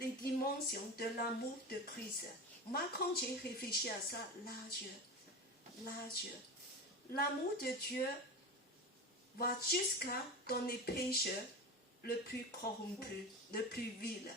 les dimensions de l'amour de Christ. Moi, quand j'ai réfléchi à ça, l'amour de Dieu va jusqu'à dans les péchés le plus corrompus, le plus vil.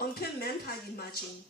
On ne peut même pas imaginer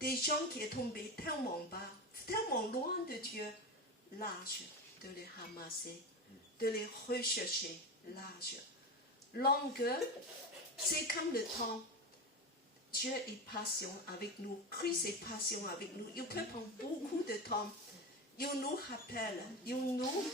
des gens qui sont tombés tellement bas, tellement loin de Dieu, l'âge de les ramasser, de les rechercher, l'âge. Longueur, c'est comme le temps. Dieu est patient avec nous, Christ est patient avec nous. Il peut prendre beaucoup de temps. Il nous rappelle, il nous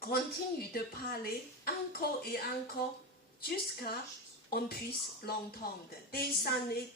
continue de parler encore et encore jusqu'à on puisse l'entendre. Des années.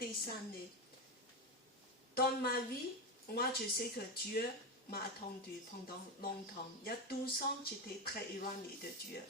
Dans ma vie, moi je sais que Dieu m'a attendu pendant longtemps. Il y a 12 ans, j'étais très éloignée de Dieu.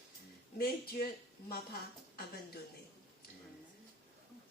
Mais Dieu ne m'a pas abandonné.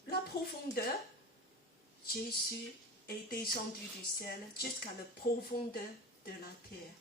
La profondeur, Jésus est descendu du ciel jusqu'à la profondeur de la terre.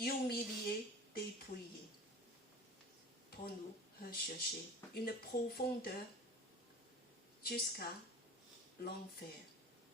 Humilié, dépouillé, pour nous rechercher. Une profondeur jusqu'à l'enfer,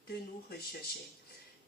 de nous rechercher.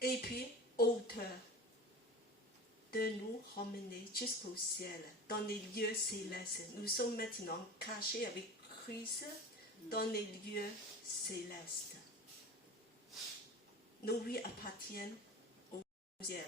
Et puis, hauteur, de nous ramener jusqu'au ciel, dans les lieux célestes. Nous sommes maintenant cachés avec Christ dans les lieux célestes. Nos vies appartiennent au ciel.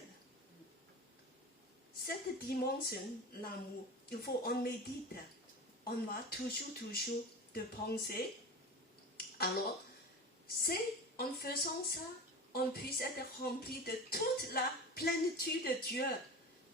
Cette dimension, l'amour, il faut en méditer. On va toujours de penser. Alors, c'est en faisant ça, on puisse être rempli de toute la plénitude de Dieu.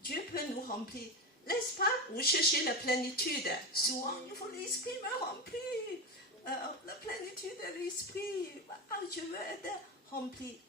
Dieu peut nous remplir. N'est-ce pas? Vous cherchez la plénitude. Souvent, il faut l'esprit me remplir. La plénitude de l'esprit. Ah, je veux être rempli.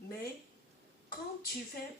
Mais quand tu fais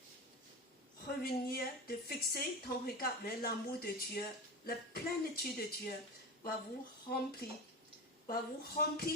revenir, de fixer ton regard vers l'amour de Dieu, la plénitude de Dieu va vous remplir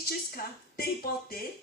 jusqu'à déborder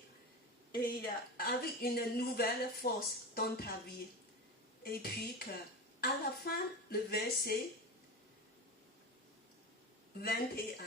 et avec une nouvelle force dans ta vie. Et puis que à la fin, le verset 21,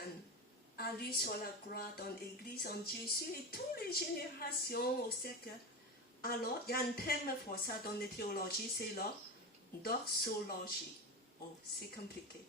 à lui sur la croix dans l'église en Jésus et toutes les générations au siècle. Alors, il y a un terme pour ça dans la théologie, c'est la doxologie. Oh, c'est compliqué.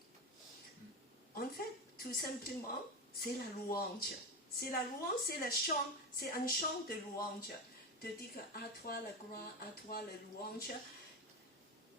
En fait, tout simplement, c'est la louange. C'est la louange, c'est le chant, c'est un chant de louange. De dire à toi la gloire, à toi la louange.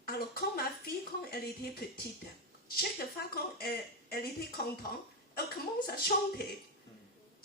Alors, quand ma fille, quand elle était petite, chaque fois quand elle était contente, elle commence à chanter.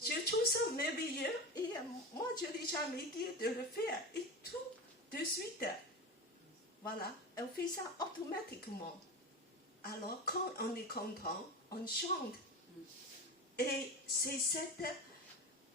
Je trouve ça merveilleux et moi je n'ai jamais dit de le faire. Et tout de suite, voilà, elle fait ça automatiquement. Alors, quand on est content, on chante. Et c'est cette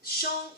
chant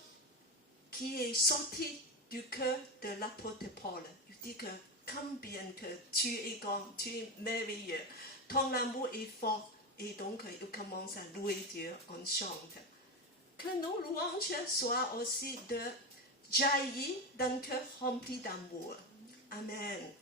qui est sorti du cœur de l'apôtre Paul. Il dit que combien que tu es grand, tu es merveilleux, ton amour est fort. Et donc, il commence à louer Dieu, on chante. Que nos louanges soient aussi de jaillir d'un cœur rempli d'amour. Amen.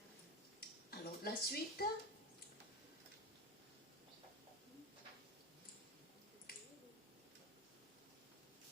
Alors, la suite.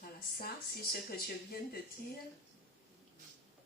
Voilà, ça, c'est ce que je viens de dire.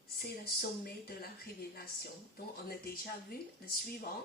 C'est le sommet de la révélation. Donc, on a déjà vu le suivant.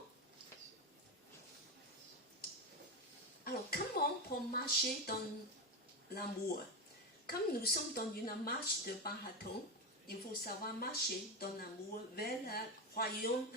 Alors, comment pour marcher dans l'amour? Comme nous sommes dans une marche de marathon, il faut savoir marcher dans l'amour vers le royaume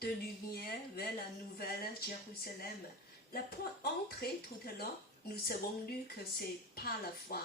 de lumière, vers la nouvelle Jérusalem. La porte entrée tout à l'heure, nous avons lu que c'est par la foi.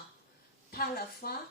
Par la foi,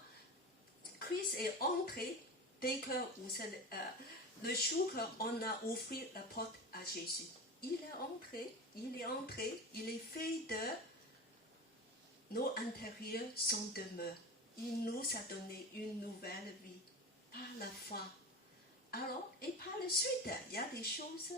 Christ est entré dès que le jour qu'on a ouvert la porte à Jésus. Il est entré, il est fait de nos intérieurs son demeure. Il nous a donné une nouvelle vie par la foi. Alors, et par la suite, il y a des choses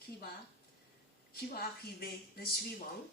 qui vont arriver. Le suivant.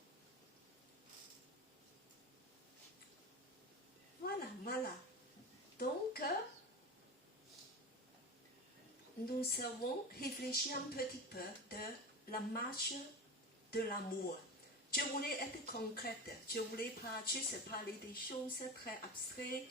Voilà. Donc, nous avons réfléchi un petit peu de la marche de l'amour. Je voulais être concrète, je voulais pas juste parler des choses très abstraites.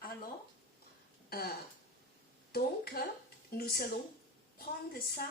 Alors, donc, nous allons prendre ça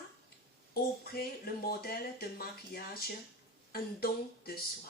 auprès le modèle de mariage, un don de soi.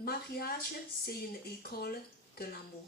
Mariage, c'est une école de l'amour.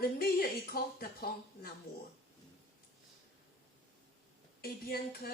La meilleure école d'apprendre l'amour. Et bien que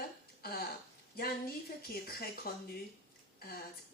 il y a un livre qui est très connu,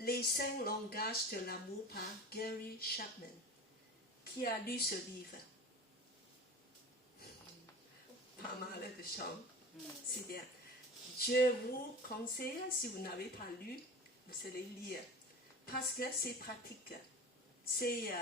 Les 5 langages de l'amour par Gary Chapman. Qui a lu ce livre? Pas mal de gens. C'est bien. Je vous conseille, si vous n'avez pas lu, vous allez lire. Parce que c'est pratique. C'est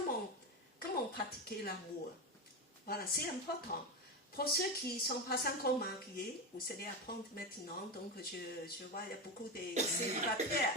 comment pratiquer l'amour. Voilà, c'est important. Pour ceux qui ne sont pas encore mariés, vous allez apprendre maintenant. Donc, je vois il y a beaucoup de célibataires.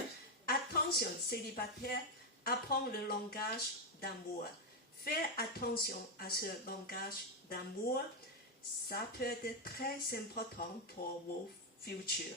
Attention, célibataires, apprendre le langage d'amour. Faites attention à ce langage d'amour. Ça peut être très important pour vos futurs.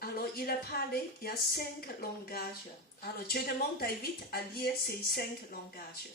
Alors, il a parlé, il y a 5 langages. Alors, je demande à David à lire ces 5 langages.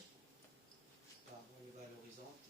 Parole valorisante,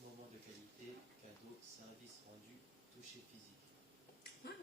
moment de qualité, cadeau, service rendu, toucher physique.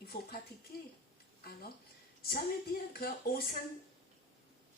Il faut pratiquer. Alors, ça veut dire qu'au sein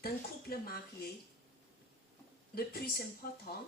d'un couple marié, le plus important,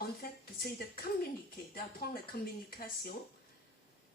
en fait, c'est de communiquer, d'apprendre la communication.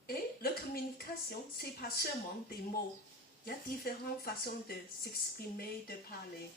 Et la communication, ce n'est pas seulement des mots. Il y a différentes façons de s'exprimer, de parler.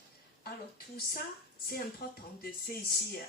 Alors, tout ça, c'est important de saisir,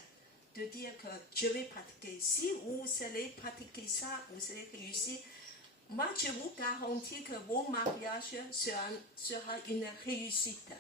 de dire que je vais pratiquer. Si vous allez pratiquer ça, vous allez réussir. Moi, je vous garantis que vos mariages sera une réussite.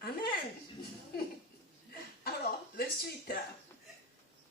Amen. Alors, la suite.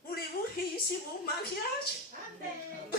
Voulez-vous réussir vos mariages? Amen.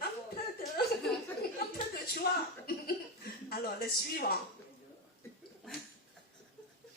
Un peu de joie. Alors, le suivant.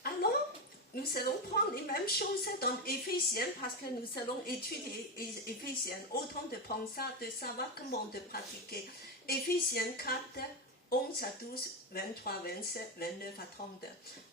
Alors, nous allons prendre les mêmes choses dans Éphésiens parce que nous allons étudier Éphésiens. Autant de penser, de savoir comment de pratiquer. Éphésiens 4, 11 à 12, 23, 27, 29 à 32.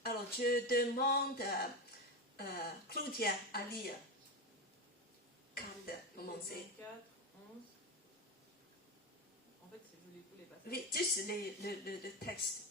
Alors, je demande Claudia à lire. 4, commencez. 4, 11. En fait, je lis tous les passages. Oui, juste le texte.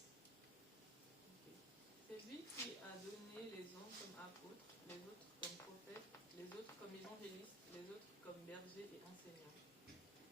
C'est lui qui a donné les uns comme apôtres, les autres comme prophètes, les autres comme évangélistes, les autres comme bergers et enseignants.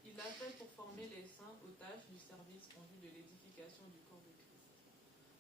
Il l'a fait pour former les saints aux tâches du service en vue de l'édification du corps de Christ,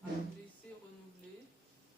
à vous laisser renouveler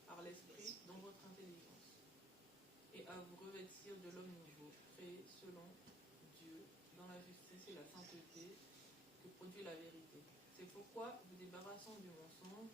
par l'Esprit dans votre intelligence, et à vous revêtir de l'homme nouveau, créé selon Dieu, dans la justice et la sainteté que produit la vérité. C'est pourquoi, vous débarrassant du mensonge,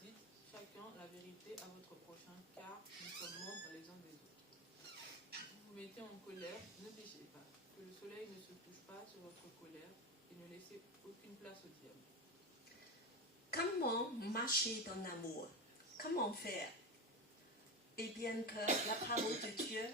dites chacun la vérité à votre prochain, car nous sommes membres les uns des autres. Vous vous mettez en colère, ne péchez pas. Que le soleil ne se couche pas sur votre colère et ne laissez aucune place au diable. Comment marcher dans l'amour? Comment faire? Eh bien que la parole de Dieu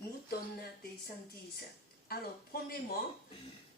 nous donne des indices. Alors, premièrement,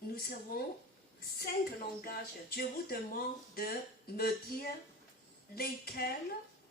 nous avons 5 langages. Je vous demande de me dire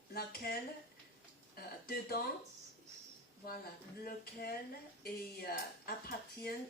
laquelle dedans, voilà, lequel appartiennent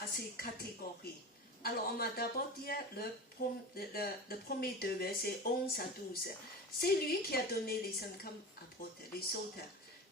à ces catégories. Alors, on va d'abord dire le premier 2 versets 11 à 12. C'est lui qui a donné les saints comme apôtres, les autres.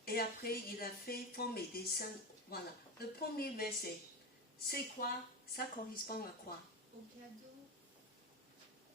Et après, il a fait former des saints. Voilà. Le premier verset, c'est quoi? Ça correspond à quoi? Au cadeau.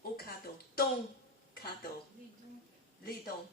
Au cadeau. Don, cadeau. Les dons. Les dons.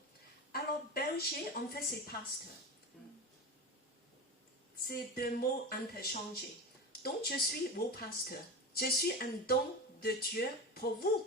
Alors, berger, en fait, c'est pasteur. C'est 2 mots interchangés. Donc, je suis vos pasteurs. Je suis un don de Dieu pour vous.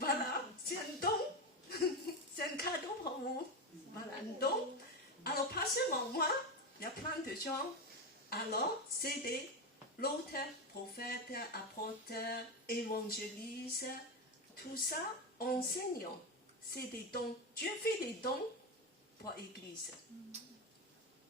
Voilà, c'est un don. C'est un cadeau pour vous. Voilà, un don. Alors, pas seulement moi, il y a plein de gens. Alors, c'est des l'auteur, prophète, apôtre, évangéliste. Tout ça, enseignants, c'est des dons. Dieu fait des dons pour l'Église.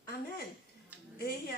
Amen. Et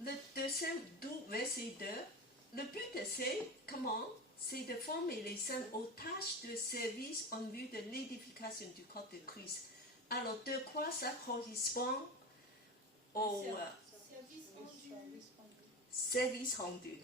le deuxième verset 2, le but c'est comment? C'est de former les saints aux tâches de service en vue de l'édification du corps de Christ. Alors, de quoi ça correspond au service rendu?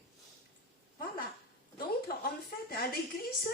Voilà. Donc, en fait, à l'église,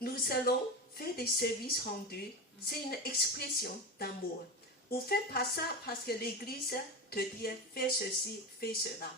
nous allons faire des services rendus. C'est une expression d'amour. Vous ne faites pas ça parce que l'église te dit fais ceci, fais cela.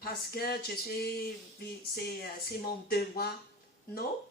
Parce que c'est mon devoir. Non,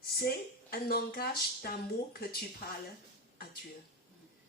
c'est un langage d'amour que tu parles à Dieu.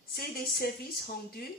C'est des services rendus,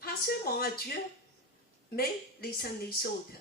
pas seulement à Dieu, mais les uns les autres.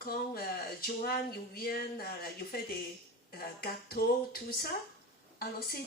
Quand Joanne vient, il fait des gâteaux, tout ça, alors c'est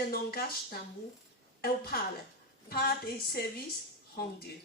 un langage d'amour. Elle parle, pas des services rendus.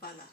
Voilà.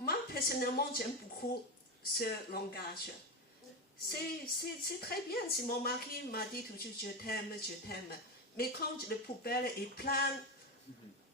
Moi, personnellement, j'aime beaucoup ce langage. C'est très bien. Si mon mari m'a dit toujours je t'aime, je t'aime. Mais quand le poubelle est plein,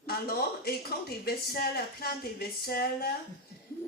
alors, et quand des vaisselles, plein de vaisselles,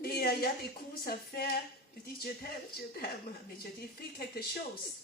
et il y a des courses à faire, je dis je t'aime. Mais je dis fais quelque chose.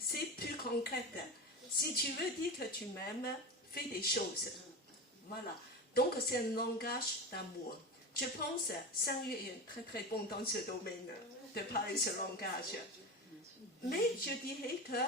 C'est plus concret. Si tu veux dire que tu m'aimes, fais des choses. Voilà. Donc, c'est un langage d'amour. Je pense que Saint-Louis est très très bon dans ce domaine de parler ce langage. Mais je dirais que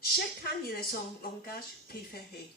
chacun il a son langage préféré.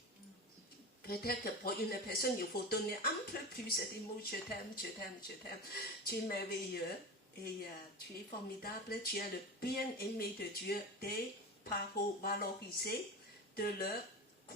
Peut-être que pour une personne, il faut donner un peu plus des mots je t'aime, je t'aime, je t'aime. Tu es merveilleux et tu es formidable. Tu as le bien-aimé de Dieu, des paroles valorisées, de le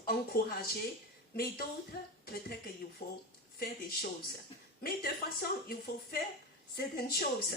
encourager. Mais d'autres, peut-être qu'il faut faire des choses. Mais de toute façon, il faut faire certaines choses.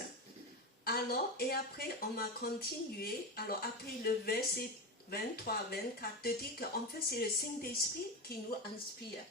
Alors, et après, on va continuer. Alors, après le verset 23, 24, de dire qu'en fait, c'est le Saint-Esprit qui nous inspire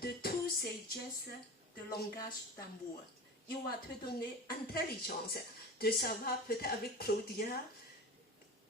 de tous ces gestes de langage d'amour. Il va te donner intelligence de savoir peut-être avec Claudia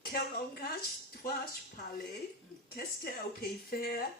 quel langage dois-je parler, qu'est-ce qu'elle peut faire.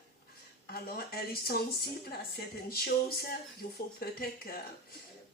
Alors, elle est sensible à certaines choses. Il faut peut-être que,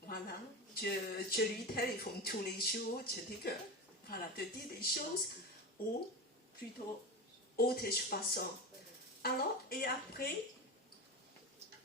voilà, je lui téléphone tous les jours. Je dis que, voilà, de dire des choses ou plutôt autre façon. Alors, et après,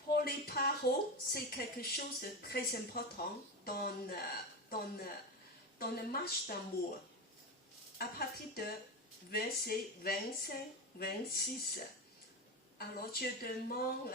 pour les paroles, c'est quelque chose de très important dans le marche d'amour. À partir de verset 25, 26. Alors, je demande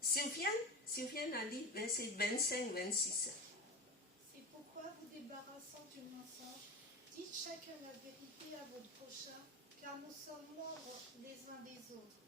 Sylviane a lu verset 25-26. C'est pourquoi vous débarrassant du mensonge, dites chacun la vérité à votre prochain, car nous sommes membres les uns des autres.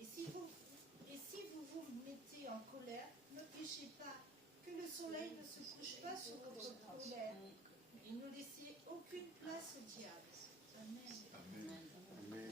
Et si vous vous mettez en colère, ne péchez pas, que le soleil ne se couche pas sur votre colère, et ne laissez aucune place au diable.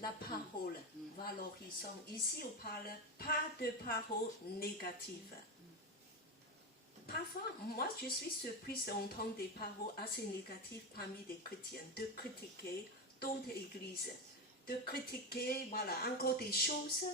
La parole valorisante. Ici, on parle pas de paroles négatives. Parfois, moi, je suis surprise d'entendre des paroles assez négatives parmi les chrétiens, de critiquer d'autres églises, de critiquer, voilà, encore des choses.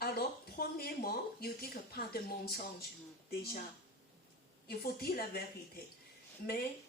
Alors, premièrement, il dit que pas de mensonge, déjà. Il faut dire la vérité. Mais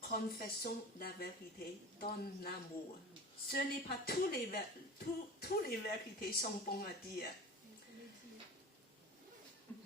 confessons la vérité dans l'amour. Ce n'est pas tous les vérités sont bons à dire.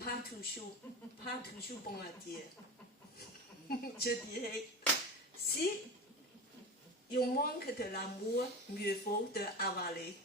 Pas toujours bon à dire. Je dirais, si il manque de l'amour, mieux vaut d'avaler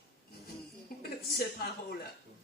ces paroles-là. Il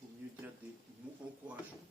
faut mieux dire des mots encourageants.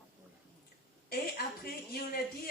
Et après, il a dit,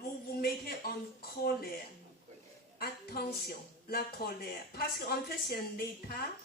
vous vous mettez en colère. Attention, la colère. Parce qu'en fait, c'est un état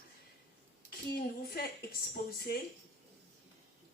qui nous fait exposer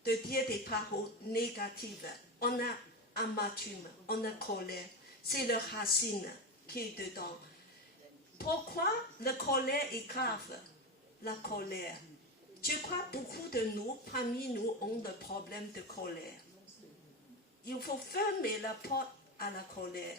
de dire des paroles négatives. On a amertume, on a colère. C'est la racine qui est dedans. Pourquoi la colère est grave? La colère. Je crois que beaucoup de nous, parmi nous, ont le problème de colère. Il faut fermer la porte à la colère.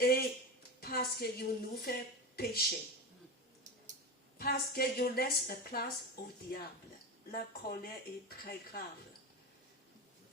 Et parce qu'il nous fait pécher. Parce qu'il laisse la place au diable. La colère est très grave.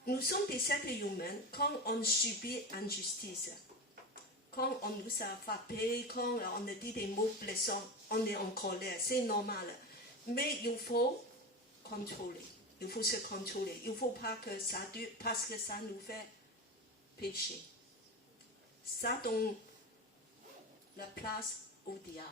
Nous sommes des êtres humains quand on subit injustice. Quand on nous a frappé, quand on a dit des mots blessants, on est en colère, c'est normal. Mais il faut contrôler, il faut se contrôler. Il ne faut pas que ça dure parce que ça nous fait pécher. Ça donne la place au diable.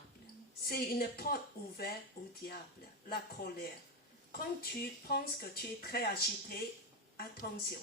C'est une porte ouverte au diable, la colère. Quand tu penses que tu es très agité, attention.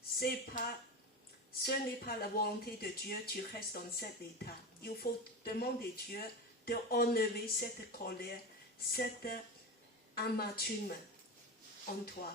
Ce n'est pas la volonté de Dieu, tu restes dans cet état. Il faut demander à Dieu d'enlever cette colère, cette amertume en toi.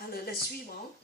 Alors, le suivant.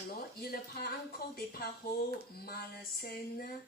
Alors, il n'y a pas encore des paroles malsaines.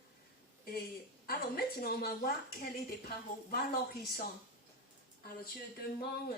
Et alors, maintenant, on va voir quelles sont des paroles valorisantes. Alors, je demande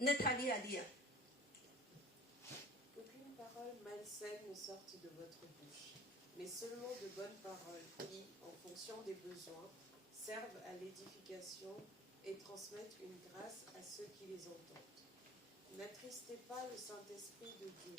Nathalie à lire. Aucune parole malsaine ne sorte de votre bouche, mais seulement de bonnes paroles qui, en fonction des besoins, servent à l'édification et transmettent une grâce à ceux qui les entendent. N'attristez pas le Saint-Esprit de Dieu,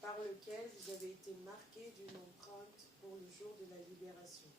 par lequel vous avez été marqués d'une empreinte pour le jour de la libération.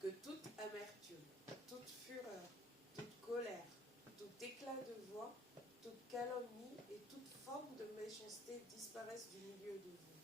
Que toute amertume, toute fureur, toute colère, tout éclat de voix, toute calomnie et toute forme de méchanceté disparaissent du milieu de vous.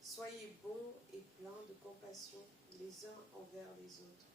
Soyez bons et pleins de compassion les uns envers les autres.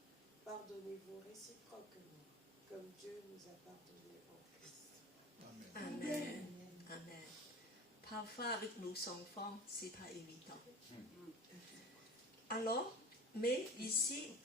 Pardonnez-vous réciproquement, comme Dieu nous a pardonné en Christ. Amen. Amen. Parfois, avec nos enfants, ce n'est pas évident. Alors, mais ici,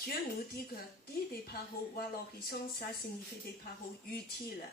Dieu nous dit que dire des paroles valorisantes, ça signifie des paroles utiles,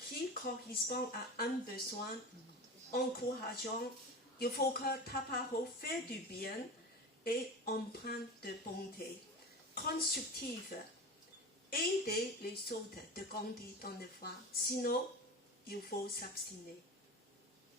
qui correspondent à un besoin encourageant. Il faut que ta parole fasse du bien et empreinte de bonté, constructive. Aider les autres de grandir dans le foi. Sinon, il faut s'abstenir.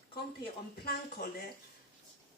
Quand tu es en pleine colère,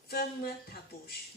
ferme ta bouche.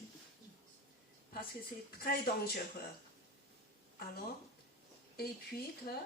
Parce que c'est très dangereux. Alors, et puis que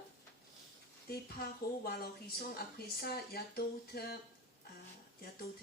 des paroles valorisantes, après ça, il y a d'autres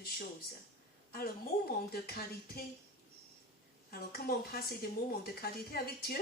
choses. Alors, moment de qualité. Alors, comment passer des moments de qualité avec Dieu?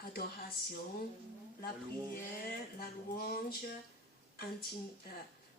Adoration, la prière, la louange,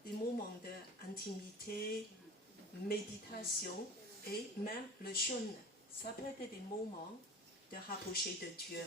des moments d'intimité, méditation et même le jeûne. Ça peut être des moments de rapprocher de Dieu.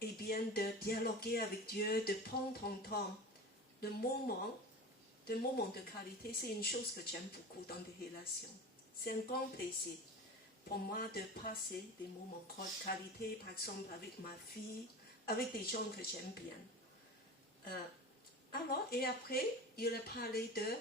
Et bien de dialoguer avec Dieu, de prendre ton temps. Le moment de qualité, c'est une chose que j'aime beaucoup dans des relations. C'est un grand plaisir pour moi de passer des moments de qualité, par exemple avec ma fille, avec des gens que j'aime bien. Alors, et après, il a parlé de,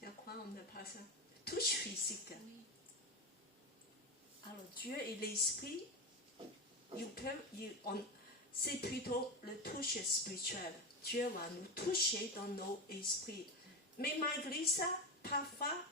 il y a quoi on appelle ça? Touche physique. Alors, Dieu et l'esprit, c'est plutôt le touche spirituel. Dieu va nous toucher dans nos esprits. Mais malgré ça, parfois,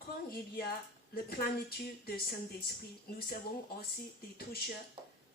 quand il y a la plénitude de Saint-Esprit, nous avons aussi des touches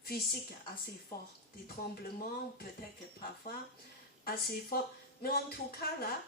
physiques assez fortes, des tremblements, peut-être parfois assez forts. Mais en tout cas, là,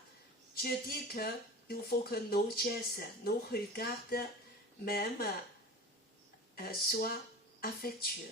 je dis qu'il faut que nos gestes, nos regards, même, soient affectueux.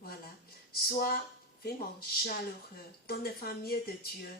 Voilà. Soient vraiment chaleureux dans la famille de Dieu.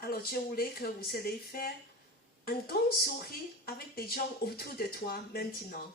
Alors, je voulais que vous allez faire un grand sourire avec des gens autour de toi maintenant.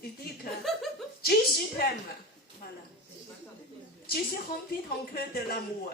Il dit que Jésus t'aime. Voilà. Jésus remplit ton cœur de l'amour.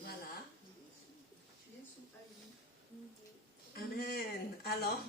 Voilà. Amen. Alors,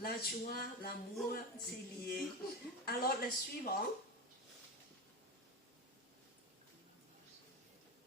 la joie, l'amour, c'est lié. Alors, le suivant.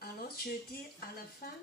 Alors, je dis à la fin,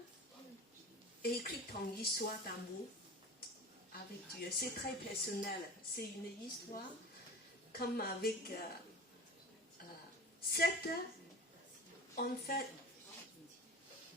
écris ton histoire d'amour avec Dieu. C'est très personnel. C'est une histoire comme avec 7 En fait,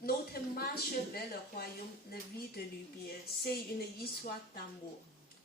notre marche vers le royaume, la vie de lumière, c'est une histoire d'amour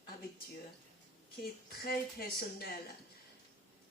avec Dieu qui est très personnelle.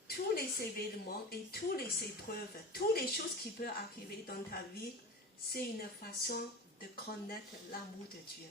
Tous les événements et toutes les épreuves, toutes les choses qui peuvent arriver dans ta vie, c'est une façon de connaître l'amour de Dieu,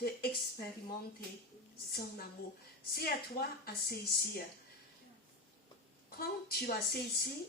d'expérimenter son amour. C'est à toi à saisir. Quand tu as saisi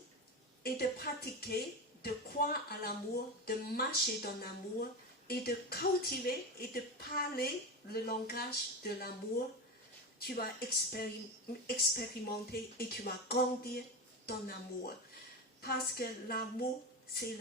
et de pratiquer, de croire à l'amour, de marcher dans l'amour et de cultiver et de parler le langage de l'amour, tu vas expérimenter et tu vas grandir dans l'amour. Parce que l'amour, c'est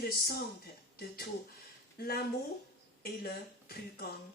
le centre de tout. L'amour est le plus grand.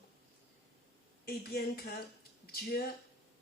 Et bien que Dieu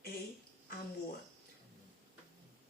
est amour,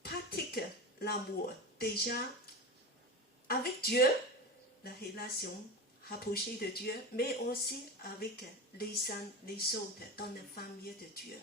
pratique l'amour. Déjà, avec Dieu, la relation rapprochée de Dieu, mais aussi avec les uns les autres dans la famille de Dieu.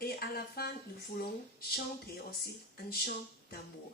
Et à la fin, nous voulons chanter aussi un chant d'amour.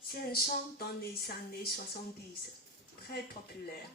C'est un chant dans les années 70, très populaire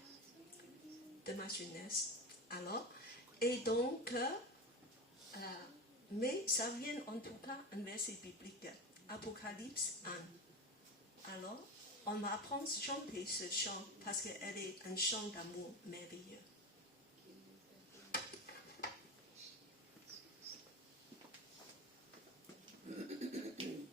de ma jeunesse. Alors, et donc, mais ça vient en tout cas un verset biblique, Apocalypse 1. Alors, on va apprendre à chanter ce chant parce qu'elle est un chant d'amour merveilleux.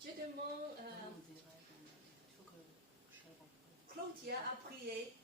Je demande Claudia à prier.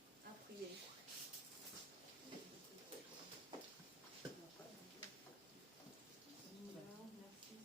Seigneur, merci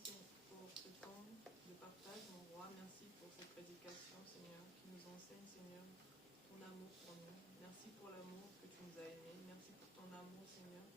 pour ce temps de partage, mon roi. Merci pour cette prédication, Seigneur, qui nous enseigne, Seigneur, ton amour pour nous. Merci pour l'amour que tu nous as aimé. Merci pour ton amour, Seigneur,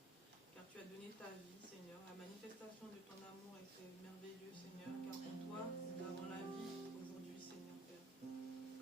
car tu as donné ta vie, Seigneur. La manifestation de ton amour est merveilleux, Seigneur, car en toi, nous avons la vie aujourd'hui, Seigneur, Père.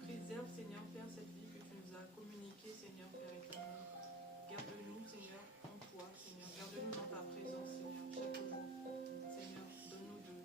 Préserve, Seigneur, Père, cette vie que tu nous as communiquée, Seigneur, Père éternel. Garde-nous, Seigneur, en toi, Seigneur. Garde-nous dans ta présence, Seigneur, chaque jour. Seigneur, donne-nous de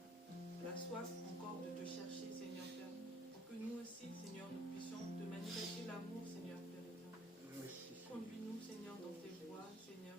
la soif encore de te chercher, Seigneur, Père, pour que nous aussi, Seigneur, nous puissions te manifester l'amour, Seigneur, Père éternel. Conduis-nous, Seigneur, dans tes voies, Seigneur.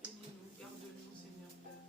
Bénis-nous, garde-nous, Seigneur, Père.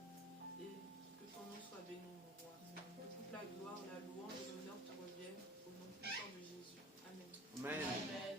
Et que ton nom soit béni, mon roi. Que toute la gloire, la louange et l'honneur te reviennent au nom puissant de Jésus. Amen. Amen.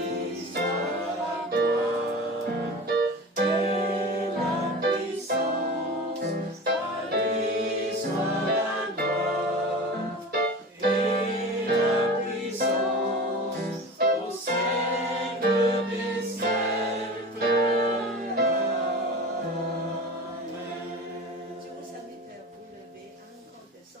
Je vous invite à vous lever encore de ça.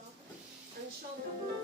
Un chant d'amour.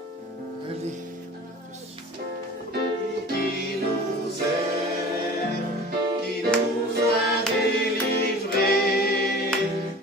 Qui nous aime, qui nous a délivrés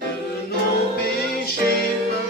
de nos péchés par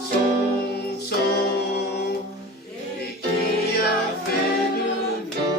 son sang, et qui a fait de nous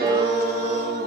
un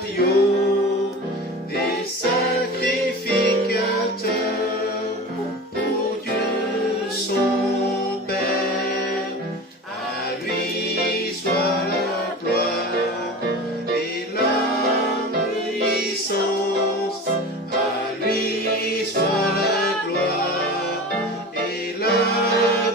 royaume des sacrificateurs pour Dieu son Père. À lui soit la gloire et la puissance. À lui soit la gloire et la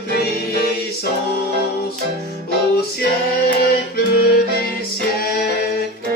puissance au siècle des siècles.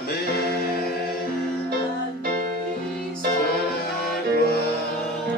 Amen. Soit la gloire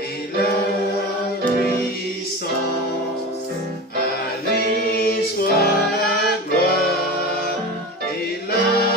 et la puissance. À lui soit la gloire et la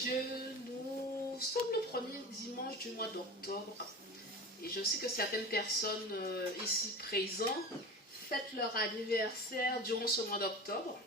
Dieu, nous sommes le premier dimanche du mois d'octobre et je sais que certaines personnes ici présentes fêtent leur anniversaire durant ce mois d'octobre.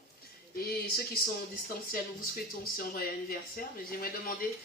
Et ceux qui sont distanciés, nous vous souhaitons aussi un joyeux anniversaire. Mais j'aimerais demander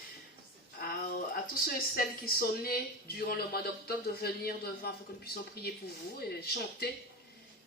à tous ceux et celles qui sont nés durant le mois d'octobre de venir devant afin que nous puissions prier pour vous et chanter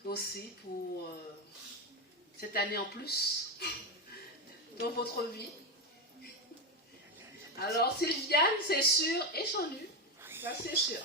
aussi pour cette année en plus dans votre vie. Alors Sylviane, c'est sûr, et Chanu, ça c'est sûr.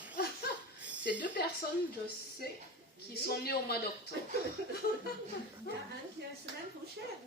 C'est deux personnes, je sais, qui sont nées au mois d'octobre. Il y a un la semaine prochaine.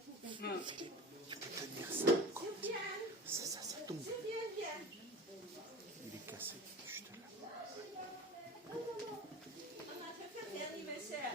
Ça tombe. Sylviane, viens. Il est cassé. Je te la... On a fait l'anniversaire.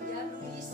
Il y a Louis aussi.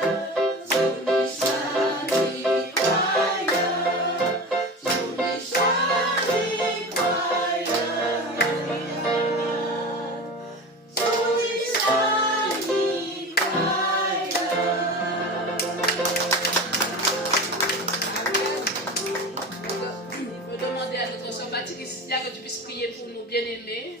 Que tu puisses prier pour nous bien-aimés.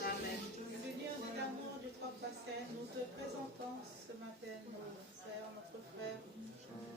Amen. Seigneur de l'amour du Papa Saint, nous te présentons ce matin nos frères,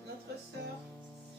notre sœur,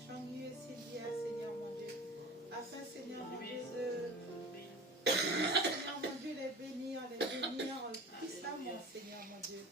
Chanu et Sylvia, Seigneur mon Dieu, afin, Seigneur mon Dieu, Seigneur mon Dieu, les bénir puissamment, Seigneur mon Dieu.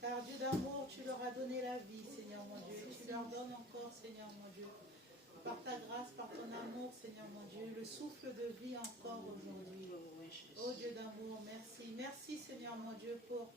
Car Dieu d'amour, tu leur as donné la vie, Seigneur mon Dieu. Tu leur donnes encore, Seigneur mon Dieu, par ta grâce, par ton amour, Seigneur mon Dieu, le souffle de vie encore aujourd'hui. Oh Dieu d'amour, merci. Merci, Seigneur mon Dieu, pour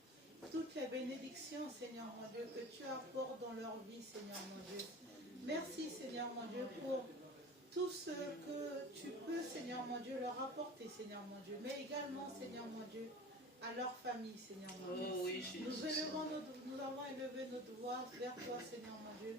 toutes les bénédictions, Seigneur mon Dieu, que tu apportes dans leur vie, Seigneur mon Dieu. Merci, Seigneur mon Dieu, pour tout ce que tu peux, Seigneur mon Dieu, leur apporter, Seigneur mon Dieu, mais également, Seigneur mon Dieu, à leur famille, Seigneur mon Dieu. Oh, oui, nous avons élevé notre voix vers toi, Seigneur mon Dieu,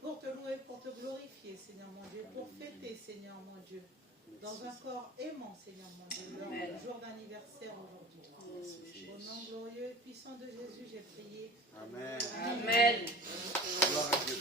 pour te louer, pour te glorifier, Seigneur mon Dieu, pour fêter, Seigneur mon Dieu, dans un corps aimant, Seigneur mon Dieu, leur jour d'anniversaire aujourd'hui. Au nom glorieux et puissant de Jésus, j'ai prié. Amen. Amen. Gloire à Dieu.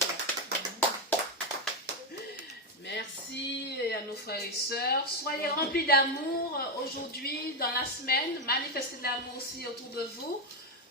Merci à nos frères et sœurs. Soyez remplis d'amour aujourd'hui, dans la semaine. Manifestez de l'amour aussi autour de vous.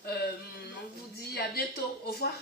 On vous dit à bientôt. Au revoir.